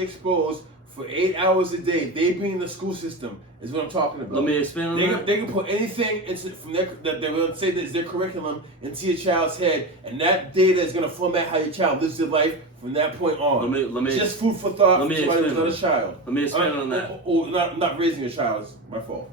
exposed, for 8 hours a day. They be in the school system is what I'm talking about. Let me expand on that. They can put anything into from that they're going to say that is their curriculum into your child's head, and that data is going to format how your child lives their life from that point on. Let me just food for thought. Let me for somebody expand who's not a child. Let me expand on that. Not raising a child is my fault.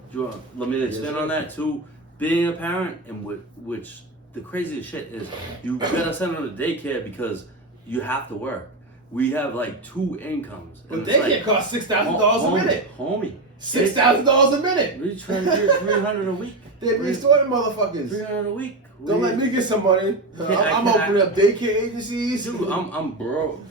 Let me expand on that too. Being a parent, and which the craziest shit is, you gotta send them to daycare because you have to work. We have like 2 incomes. But daycare costs $6,000 a minute. Homie. $6,000 a minute. We trying to get $300 a week. They be extorting motherfuckers. $300 a week. Don't let me get some money. I'm opening up daycare agencies. Dude, I'm broke.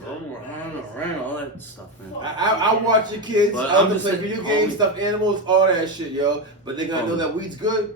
Around all that stuff, man. I watch your kids. But I I'm play just video saying, games, stuff, animals, all that shit, yo. But they gotta know that weed's good.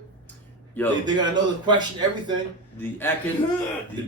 Yo, they gotta know to question everything. They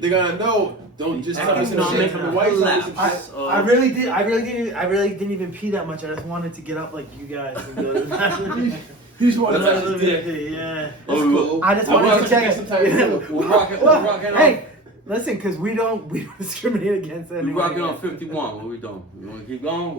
gotta know. Don't just tell me some shit from the white side. I really didn't even pee that much. I just wanted to get up like you guys and go to the bathroom. You just wanted to yeah. That's cool. I just wanted to check. We're rocking Hey, listen, because we don't discriminate against anyone. We rocking on 51. What we doing? You want to keep going?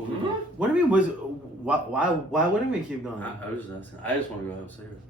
What do you mean? Why wouldn't we keep going? I was just asking. I just want to go have a cigarette.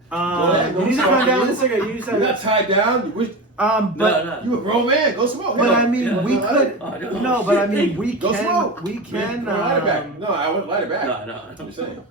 You need to calm down with the cigarette. You You're not tied down. But no. You a grown man. Go smoke. But I mean, we could. No, but I mean, we Go can. smoke. We can. Light it back. No, I wouldn't light it back. No. I'm just saying.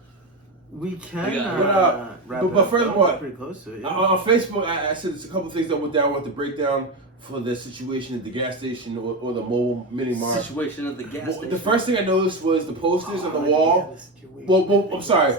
We can. But furthermore, pretty close to it. On Facebook, I said there's a couple things that went down. I want to break down for the situation at the gas station or the mobile mini mart. Situation at the gas station. The first thing I noticed was the posters on the wall. Well, I'm sorry.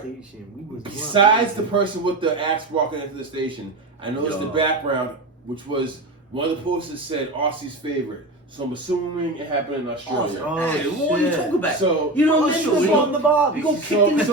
Besides the person with the axe walking into the station, I noticed the background, which was one of the posters said Aussie's favorite. So I'm assuming it happened in Australia. Hey, what are you talking about? So you don't listen on the bar. You gonna kick in the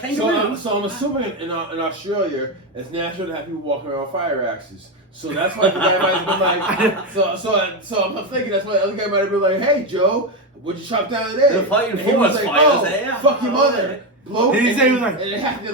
people. So I'm assuming in Australia, it's natural to have people walking around with fire axes. So that's why the guy might have been like, so I'm thinking that's why the other guy might have been like, hey Joe, what'd you chop down today? They're fighting and he for was us, like, fighters. fuck your mother. Blow. Did he say he was like,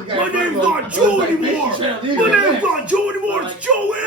my name's not Joe anymore. My name's not Joe anymore. It's Joey.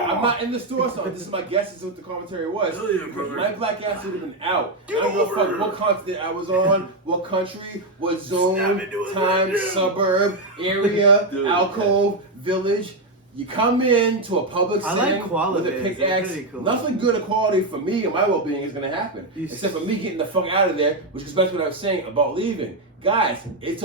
I'm not in the store, so this is my guess as to what the commentary was. My black ass would have been out. I don't give a fuck what continent I was on, what country, what zone, time, suburb, area, alcove, village. You come in to a public setting with a pickaxe. Cool. Nothing good equality for me and my well-being is going to happen. Except for me getting the fuck out of there, which is basically what I was saying about leaving. Guys, it's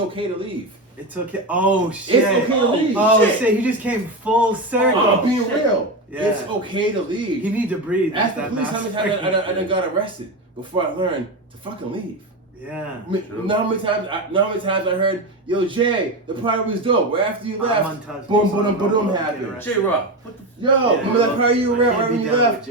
okay to leave. It's okay. Oh, shit. It's okay to leave. Oh, shit. He just came full circle. I'm being real. Yeah. It's okay to leave. You need to breathe. Ask the police how many times I done got arrested before I learned to fucking leave. Yeah. Know how many times I heard, yo, Jay, the party was dope. Where after you left, boom, happened. J-Rock. Yo, remember that party you were at right when you left?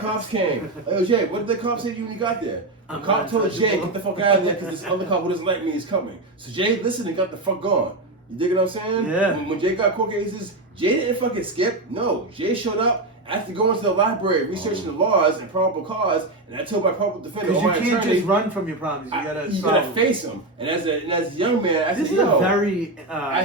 Cops came. Yo, Jay, what did the cops say to you when you got there? The cop told Jay, get the fuck out of there because this other cop who doesn't like me is coming. So Jay listened and got the fuck gone. You dig what I'm saying? Yeah. When Jay got court cases, Jay didn't fucking skip. No, Jay showed up after going to the library, researching the laws and probable cause, and I told my probable defender, because you can't just run from your problems. You gotta face them. And as a young man, I said, this is a very inspirational. I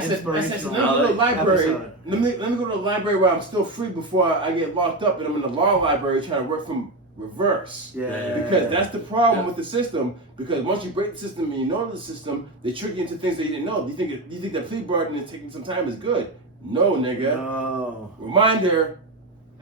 said, let me go to the library. Let me go to the library where I'm still free before I get locked up, and I'm in the law library trying to work from reverse. Yeah. Because that's the problem with the system. Because once you break the system and you know the system, they trick you into things that you didn't know. You think that plea bargaining and taking some time is good? No, nigga. No. Reminder.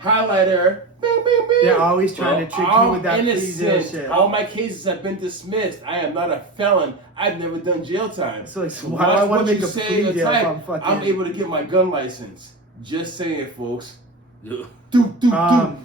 highlighter. Bing, bing, bing. They're always trying to trick you with that innocent. shit. All my cases have been dismissed. I am not a felon. I've never done jail time. So why do I want to make a plea deal if I'm fucking... I'm able to get my gun license. Just saying, folks.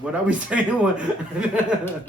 What are we saying?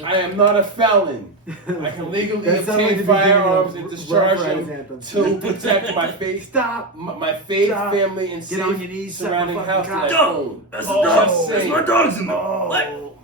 I am not a felon. I can legally obtain firearms and discharge them to protect my faith, my faith, family, and safe surrounding house that I own. That's the dog. That's my dog's in there. What?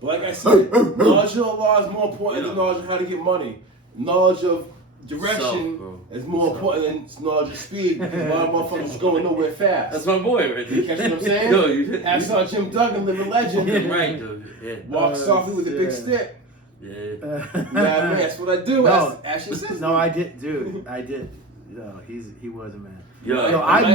Like I said, knowledge of the law is more important than knowledge of how to get money. Knowledge of direction is more important than knowledge of speed. Because a lot of motherfuckers going nowhere fast. That's my boy right there. You catch what I'm saying? Yo, you I saw Jim Duggan, living legend. Right, dude. Yeah. Walk softly with a big stick. Yeah. Yeah, that's what I do. No, Ashley says. no, I did, dude. I did. No, he was a man. Yo, I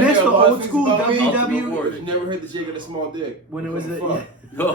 missed the old school WW. You never heard the Jay got a small dick. When it was a No,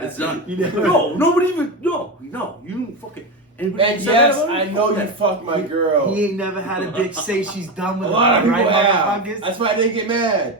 it's not. No, nobody even. No, you fucking. And yes, I know you fucked my girl. He ain't never had a bitch say she's done with a lot of people have. That's why I didn't get mad.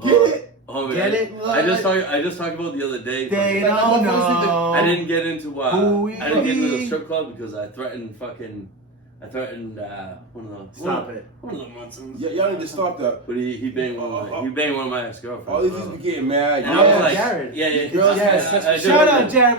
Get it? Oh man. Get it? I just talked about the other day. They don't know. I didn't get into I didn't get into the be. strip club because I threatened one of those. Stop it. One of the nonsense. Yeah, y'all need to stop that. But he banged one of my ex-girlfriends. All these dudes be getting mad. And I was like, Jared. Yeah. Shout out, Jared.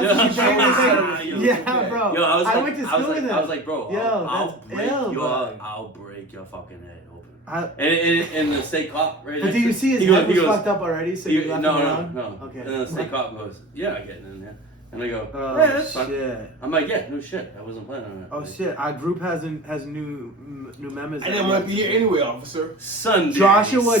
Yeah, bro. Yo, I went to school with him. I was like, bro, I'll break your fucking head open. And the state cop right But did you see his head was fucked up already? So you left him around? No. Okay. And then the state cop goes, yeah, I'm getting in there. And I go, oh, shit. I'm like, yeah, no shit. I wasn't planning on it. Oh, shit. Our group has new members. I didn't want to be here anyway, officer. Sunday. Joshua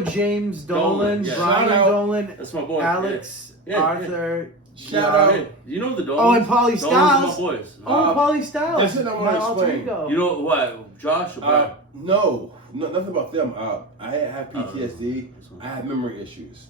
James Dolan, Yeah. Brian Dolan, That's my boy. Alex, Arthur. Shout out. Hey, you know the Dolans? Oh, and Pauly Styles. Dolans my boys. Pauly Styles. That's what I want to explain. You know what? Josh or Brian? No, nothing about them. I have PTSD. I have memory issues.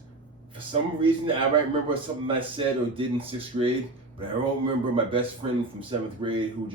For some reason, I might remember something I said or did in 6th grade, but I don't remember my best friend from 7th grade who I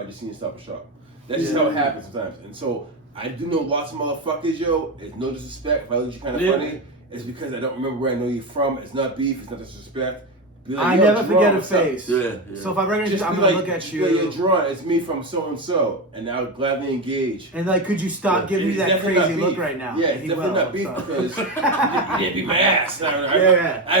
just seen in Stop and Shop. That's just how it happens sometimes. And so I do know lots of motherfuckers, yo. It's no disrespect. If I look at you kind of funny, it's because I don't remember where I know you from. It's not beef. It's not disrespect. Like, I never forget a face. Yeah. So if I recognize you, I'm gonna look at you. You're drawn. It's me from so and so, and I'll gladly engage. And like, could you stop giving me that crazy look right now? Yeah, it's definitely not beef because you didn't beat my ass. I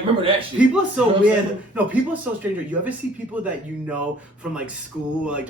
remember that shit. People are so weird. No, people are so strange. You ever see people that you know from like school, like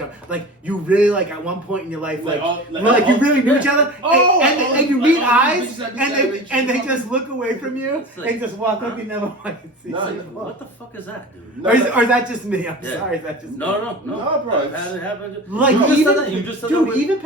you really like at one point in your life, you really knew each other, and you meet eyes, and they just look away from you and just walk up. You never want to see. What the fuck is that, dude? Or is that just me? I'm sorry. Is that just me? No, bro. It happened. Like You just said dude, that even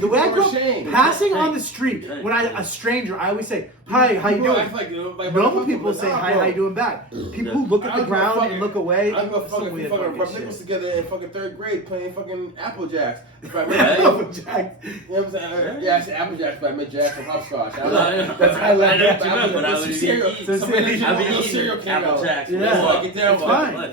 the way I grew up, passing on the street Shane. when a stranger, I always say, "Hi, how you doing?" Normal people say, "Hi, how you doing?" back. People who look at the ground and look away. I'm gonna fucking rub nickels together in fucking 3rd grade playing fucking Apple Jacks. If I remember Apple Jacks. You know what I'm saying? Yeah, I said Apple Jacks, but I meant Jacks from hopscotch. That's how I left that. I was cereal. Somebody cereal came out. Apple Jacks. Yeah, get down. Fine.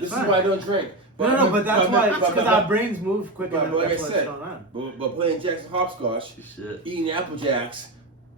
This is why I don't drink. No, but that's why, because our brains move quicker than like I what's said, going on. But playing Jacks and hopscotch, eating Apple Jacks.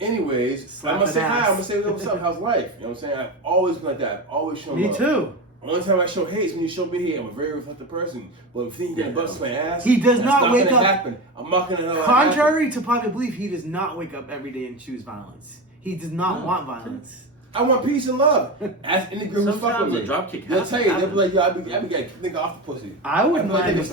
Anyways, I'm gonna say hi. I'm gonna say what's up. How's life? You know what I'm saying? I've always been like that. I've always shown love. Me too. Only time I show hate is when you show me hate. I'm a very reflective person. But if you think you're gonna bust my ass, he does not wake up. Happen. I'm not gonna know. Contrary to popular belief, he does not wake up every day and choose violence. He does not want violence. I want peace and love. Ask any girl who's fucking with me. They'll tell you. They'll be like, yo, I be getting nigga off the pussy. I wouldn't mind if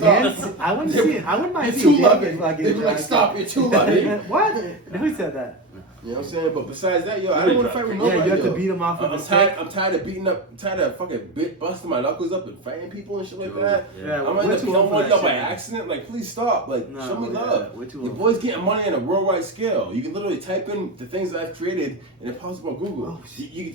I wouldn't see it. I wouldn't mind seeing it. You're too loving. They'd be like, stop, you're too loving. What? Who said that? You know what I'm saying? But besides that, yo, I don't want to fight with nobody. Yeah, you have to beat him off with a stick. I'm tired of beating up, tired of fucking busting my knuckles up and fighting people and shit like that. Yeah, I'm like, you don't want y'all by accident. Like, please stop. Like, show me love. Your boy's getting money on a worldwide scale. You can literally type in the things that I've created and it pops up on Google. You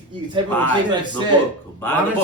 can type in the things I've said. Why don't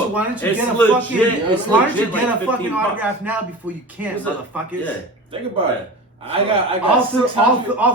you get a fucking autograph now before you can, motherfuckers? Yeah. Think about it. I got all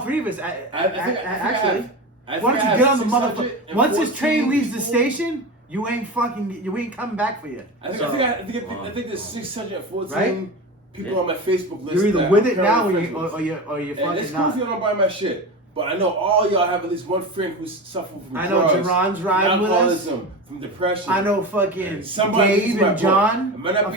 three of us. Actually. Why don't you get on the motherfucker? Once this train leaves the station, you ain't coming back for you. I think there's 614 people on my Facebook list. You're either with it now or you're fucking it's cool if you don't buy my shit. But I know all y'all have at least one friend who's suffering from I know drugs, Jaron's riding with us. alcoholism, from depression. I know fucking Somebody Dave needs my and John book. It might not are be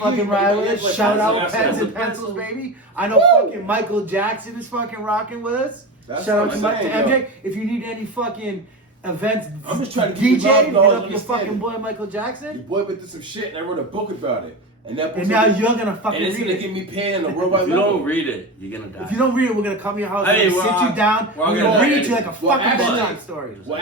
fucking you, but riding you with might us. be like, Shout out that's Pens and awesome. Pencils, baby. I know fucking Michael Jackson is fucking rocking with us. That's Shout what out to I'm saying, MJ. If you need any fucking events, I'm just trying to give you DJ, love, hit knowledge, up your understanding. fucking boy Michael Your Jackson. boy went through some shit, and I wrote a book about it. And that book's And now gonna- you're gonna fucking and it's read gonna it. give me pain on a worldwide If you level. don't read it, you're gonna die. If you don't read it, we're gonna come to your house, I mean, we're gonna we're sit you all- down, we're all we're gonna gonna read die. it to you like a Well, fucking actually- bedtime story. Well,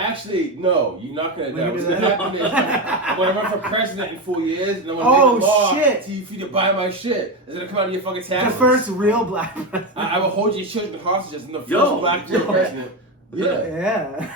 actually, no, you're not gonna die. When What's you do gonna that? happen is I'm gonna run for president in 4 years, and I'm gonna Oh, make a law shit. for you to buy my shit. It's gonna come out of your fucking The taxes. first real black I will hold your children hostage as the first Yo. black Yo. president. Yeah. Yeah.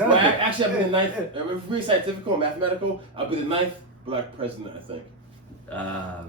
Well, actually, I'll be the ninth. If we're being scientific or mathematical, I'll be the ninth black president, I think.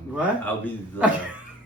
What? I'll be the.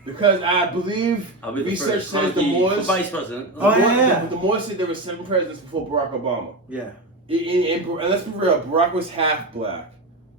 Because I believe I'll be the research first says the hunky Moors. vice president. Oh, yeah. The Moors said there were 7 presidents before Barack Obama. Yeah. And let's be real, Barack was half black.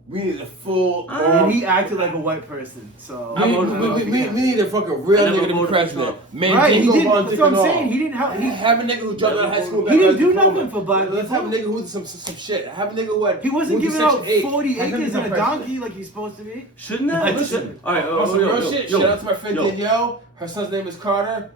We need a full. And he acted like a white person, so. We need a fucking real I never nigga to be voted for president. Trump. Man, Right, he Dingo didn't. Bond That's what I'm Dick and saying. all. He didn't help. He Have a nigga who dropped out of high school. He didn't got do a diploma. nothing for black Let's have a people. nigga who did some shit. Have a nigga who had. He wasn't who did giving out Section 8. 40 Have him acres become and a president. donkey like he's supposed to be. Shouldn't that? Listen, All right. on some yo, real yo, shit. yo, Shout out to my friend yo. Danielle. Her son's name is Carter.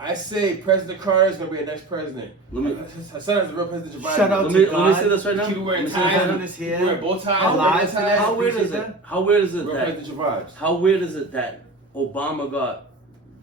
I say President Carter is gonna be our next president. Let me- Her son is the real president. Joe Biden. Shout out Let to me God. say this right now. Keep wearing Let me say this ties. right now. on his hair. Keep wearing bow ties. How wearing live ties. How weird is Appreciate it? that. How weird is it Real that? president Joe Vibes. How weird is it that Obama got?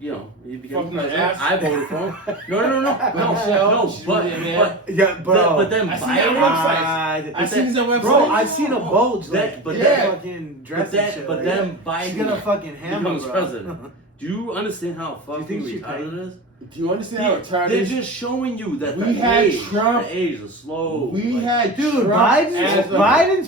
You know, he became Fuck my president. ass. I voted for him. No, Michelle, she's but really a man. Yeah, bro. but then I see that Biden. website. I seen his own website. Bro, I seen a bulge That- like, but that that- fucking dress and shit. But like then that. She's Biden gonna fucking hammer, becomes bro. president. Do you understand how fucking think she retarded it is? Do you understand how retarded They're it is? just showing you that We the had age, Trump- the age, the slow. We had Dude, Trump as a, Biden's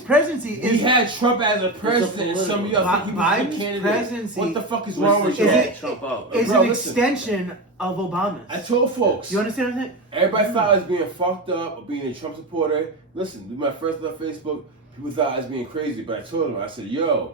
presidency we is had Trump as a president. And some of y'all think he was a Biden's good candidate. presidency What the fuck is What's wrong the with is y'all? it- Trump out. is Bro, an listen. extension of Obama's. I told folks. You understand that? Everybody thought I was being fucked up or being a Trump supporter. Listen, when I first left Facebook, people thought I was being crazy, but I told them, I said, yo,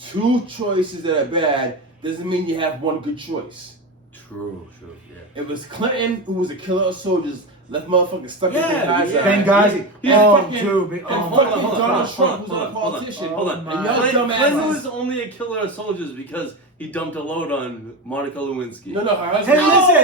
2 choices that are bad doesn't mean you have one good choice. True, yeah. It was Clinton who was a killer of soldiers, left motherfuckers stuck in Yeah, Benghazi. yeah. Benghazi. He's Oh, fucking, dude. and Oh, fucking Donald Trump, who's not a politician. Hold on. Oh, And y'all Clinton dumbasses. was only a killer of soldiers because he dumped a load on Monica Lewinsky. No, her Hey,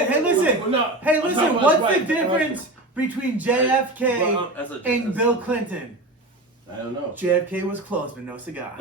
husband. listen. No, Hey, I'm listen. talking about What's his the wife. difference between JFK Well, that's and Bill Clinton? I don't know. JFK was close, but no cigar.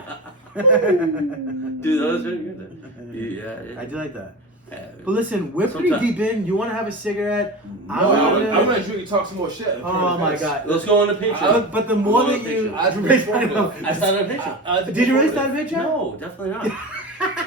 Dude, that was very good. Yeah. I do like that. Yeah. But listen, we're pretty Sometimes- deep in. You want to have a cigarette? No, I'm I'm gonna drink and talk some more shit. Oh my god. Let's go on the Patreon. But the more Go on that the you, Patreon. I I started a Patreon. did you really start a Patreon? No, definitely not.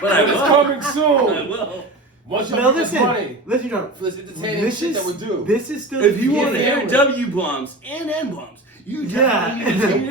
But I It's will. coming I soon. will. Once No, y'all give us listen, money listen, John. for this entertaining shit that we do. This is still. If you the want to hear beginning. W bombs and N bombs, you Yeah.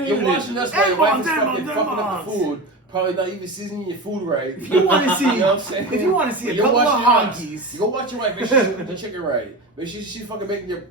You're watching us while your wife is Demo, fucking demo, fucking up the demo. food. Probably not even seasoning your food right. If you want to see, You know what I'm saying? if you want to see a You're couple of watching us. honkies, You go watch your wife, make sure she's cooking the chicken right. Make sure she's fucking making your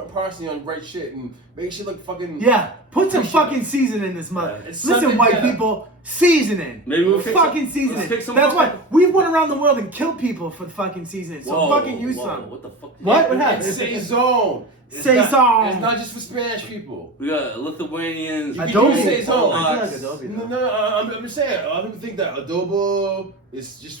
parsley on the right shit and make sure she look fucking. yeah, put some fucking seasoning in this mother. It's Listen, something white better. people, seasoning. Maybe we'll fix fucking some- seasoning. let's fix some That's more- why we've went around the world and killed people for the fucking seasoning. So fucking use some. What the fuck? What? What It's happened? Saison. It's Saison. not- It's not just for Spanish people. We got Lithuanians. You Adobe. can use Saison. I feel like Adobe, No, though. I'm just saying. A lot of people think that adobo is just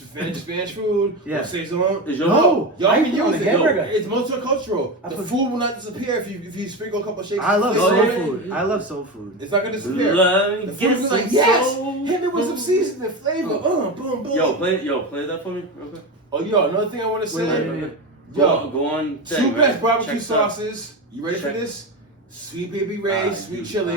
for Spanish food. Yeah. Or Saison. Is your No, Y'all I can eat it on use a it. hamburger. It's multicultural. I The put- food will not disappear if you sprinkle a couple of shakes. I love of flavor soul in it. food. I love soul food. It's not gonna disappear. Let me The food get will be like, some yes, soul hit me with some food." seasoning, flavor. Boom, boom. Yo, play that for me real quick. Oh, yo, another thing I want to say. Wait. Go on. Two thing, best right? barbecue Check stuff. sauces. You ready Check. for this? Sweet Baby Ray's, sweet dude, chili,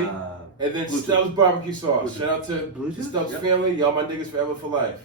and then Bluetooth. Stubbs barbecue sauce. Bluetooth. Shout out to Bluetooth? the Stubbs Yep. family. Y'all my niggas forever for life.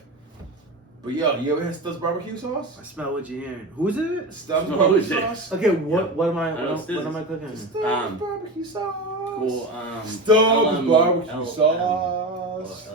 But yo, you ever had Stubbs barbecue sauce? I smell what you're hearing. Who's it? Stubbs Oh, barbecue shit. sauce? Okay, what am I? I know What Stiz. am I cooking? Stubbs barbecue sauce. Cool. Stubbs barbecue sauce.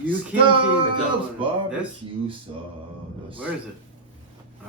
You can't keep Stubbs it. barbecue sauce. Where is it?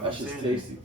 That shit's tasty.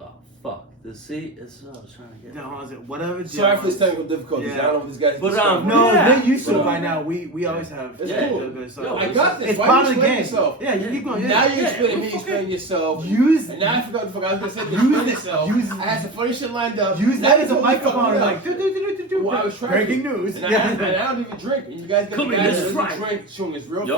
Oh fuck The seat is what I was trying to get. No, hold on, whatever. Sorry for this technical difficulties. Yeah. I don't know if this guy's. But, No, Yeah. they used to But, by now. We always have. It's Yeah. cool. So I got this. it's Why part you of the explain game. yourself? Yeah, you keep going. Now Yeah. you explain me, explain yourself. Use And now I forgot the fuck I was gonna say. Use Explain it. yourself. Use- I had some funny shit lined up. use Now that you as a totally microphone. fucked me Like, up. do. Well, I was trying Breaking to. news. And, Yeah. and I don't even drink. And you guys get Come the in, guy this that is doesn't right. drink, showing his real Yo,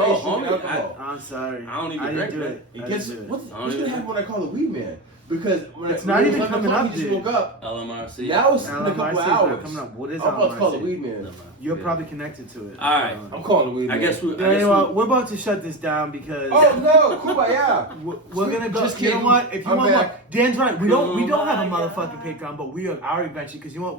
face, showing homie, alcohol. I'm sorry. I don't even didn't drink do that. it. He I gets didn't do it. what's I don't gonna even- happen when I call the weed man? Because when It's when not it was even 11 coming o'clock, up, he just dude. woke up. LMRC. Now it's been a couple LMRC of 's not hours. coming up. What is I'm about to call the LMRC? weed man. You're Yeah. probably connected to it. All right. I'm calling the weed I man. guess we. I Anyway, guess we. we're about to shut this down because Oh no, Kumbaya. we're gonna go. Just You know kidding. what? If you I'm want back. more, Dan's right. We don't have a Kumbaya. motherfucking Patreon, but we are eventually because you know what?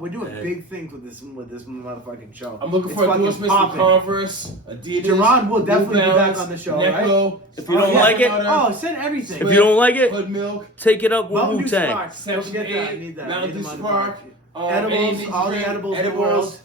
We're doing Hey. big things with this motherfucking show. I'm looking It's for fucking endorsements from popping. Converse, Adidas. Jaron will New definitely be back Balance, on the show, Necco, If you don't yeah. like it, Oh, send everything. if you don't like it, Hood Milk, take it up with Mountain Wu Dew Tang. Sparks. Don't Section forget that. I 8, need that. I Mountain need Dew them on the Spark, Edibles, anything all the drink, edibles in the world.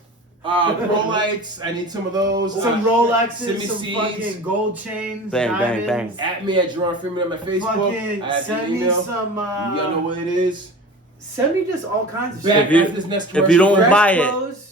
Pro Lights, I need some of those. Some Send Rolexes, me some seeds. fucking gold chains, Bang, bang, diamonds. At me at Jaron Freeman on my Facebook. Fucking I have your send me email. some. You gotta know what it is. Send me just all kinds of Back shit. If you- after this next if you commercial don't break. buy it, Clothes.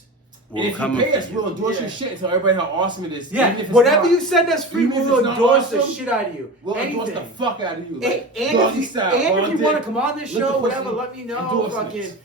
And we'll if you come pay up us, for we'll you. endorse Yeah. your shit and tell everybody how awesome it is. Yeah, Even if it's whatever not. you send us free, Even if we'll it's not endorse the awesome, shit out of you. We'll endorse Anything. the fuck out of you. And, Like, and doggy if style, you bonded, want to come on this lick show, the whatever, pussy, let me know. endorsements. Fucking,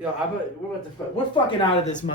yo, we're fucking out of this.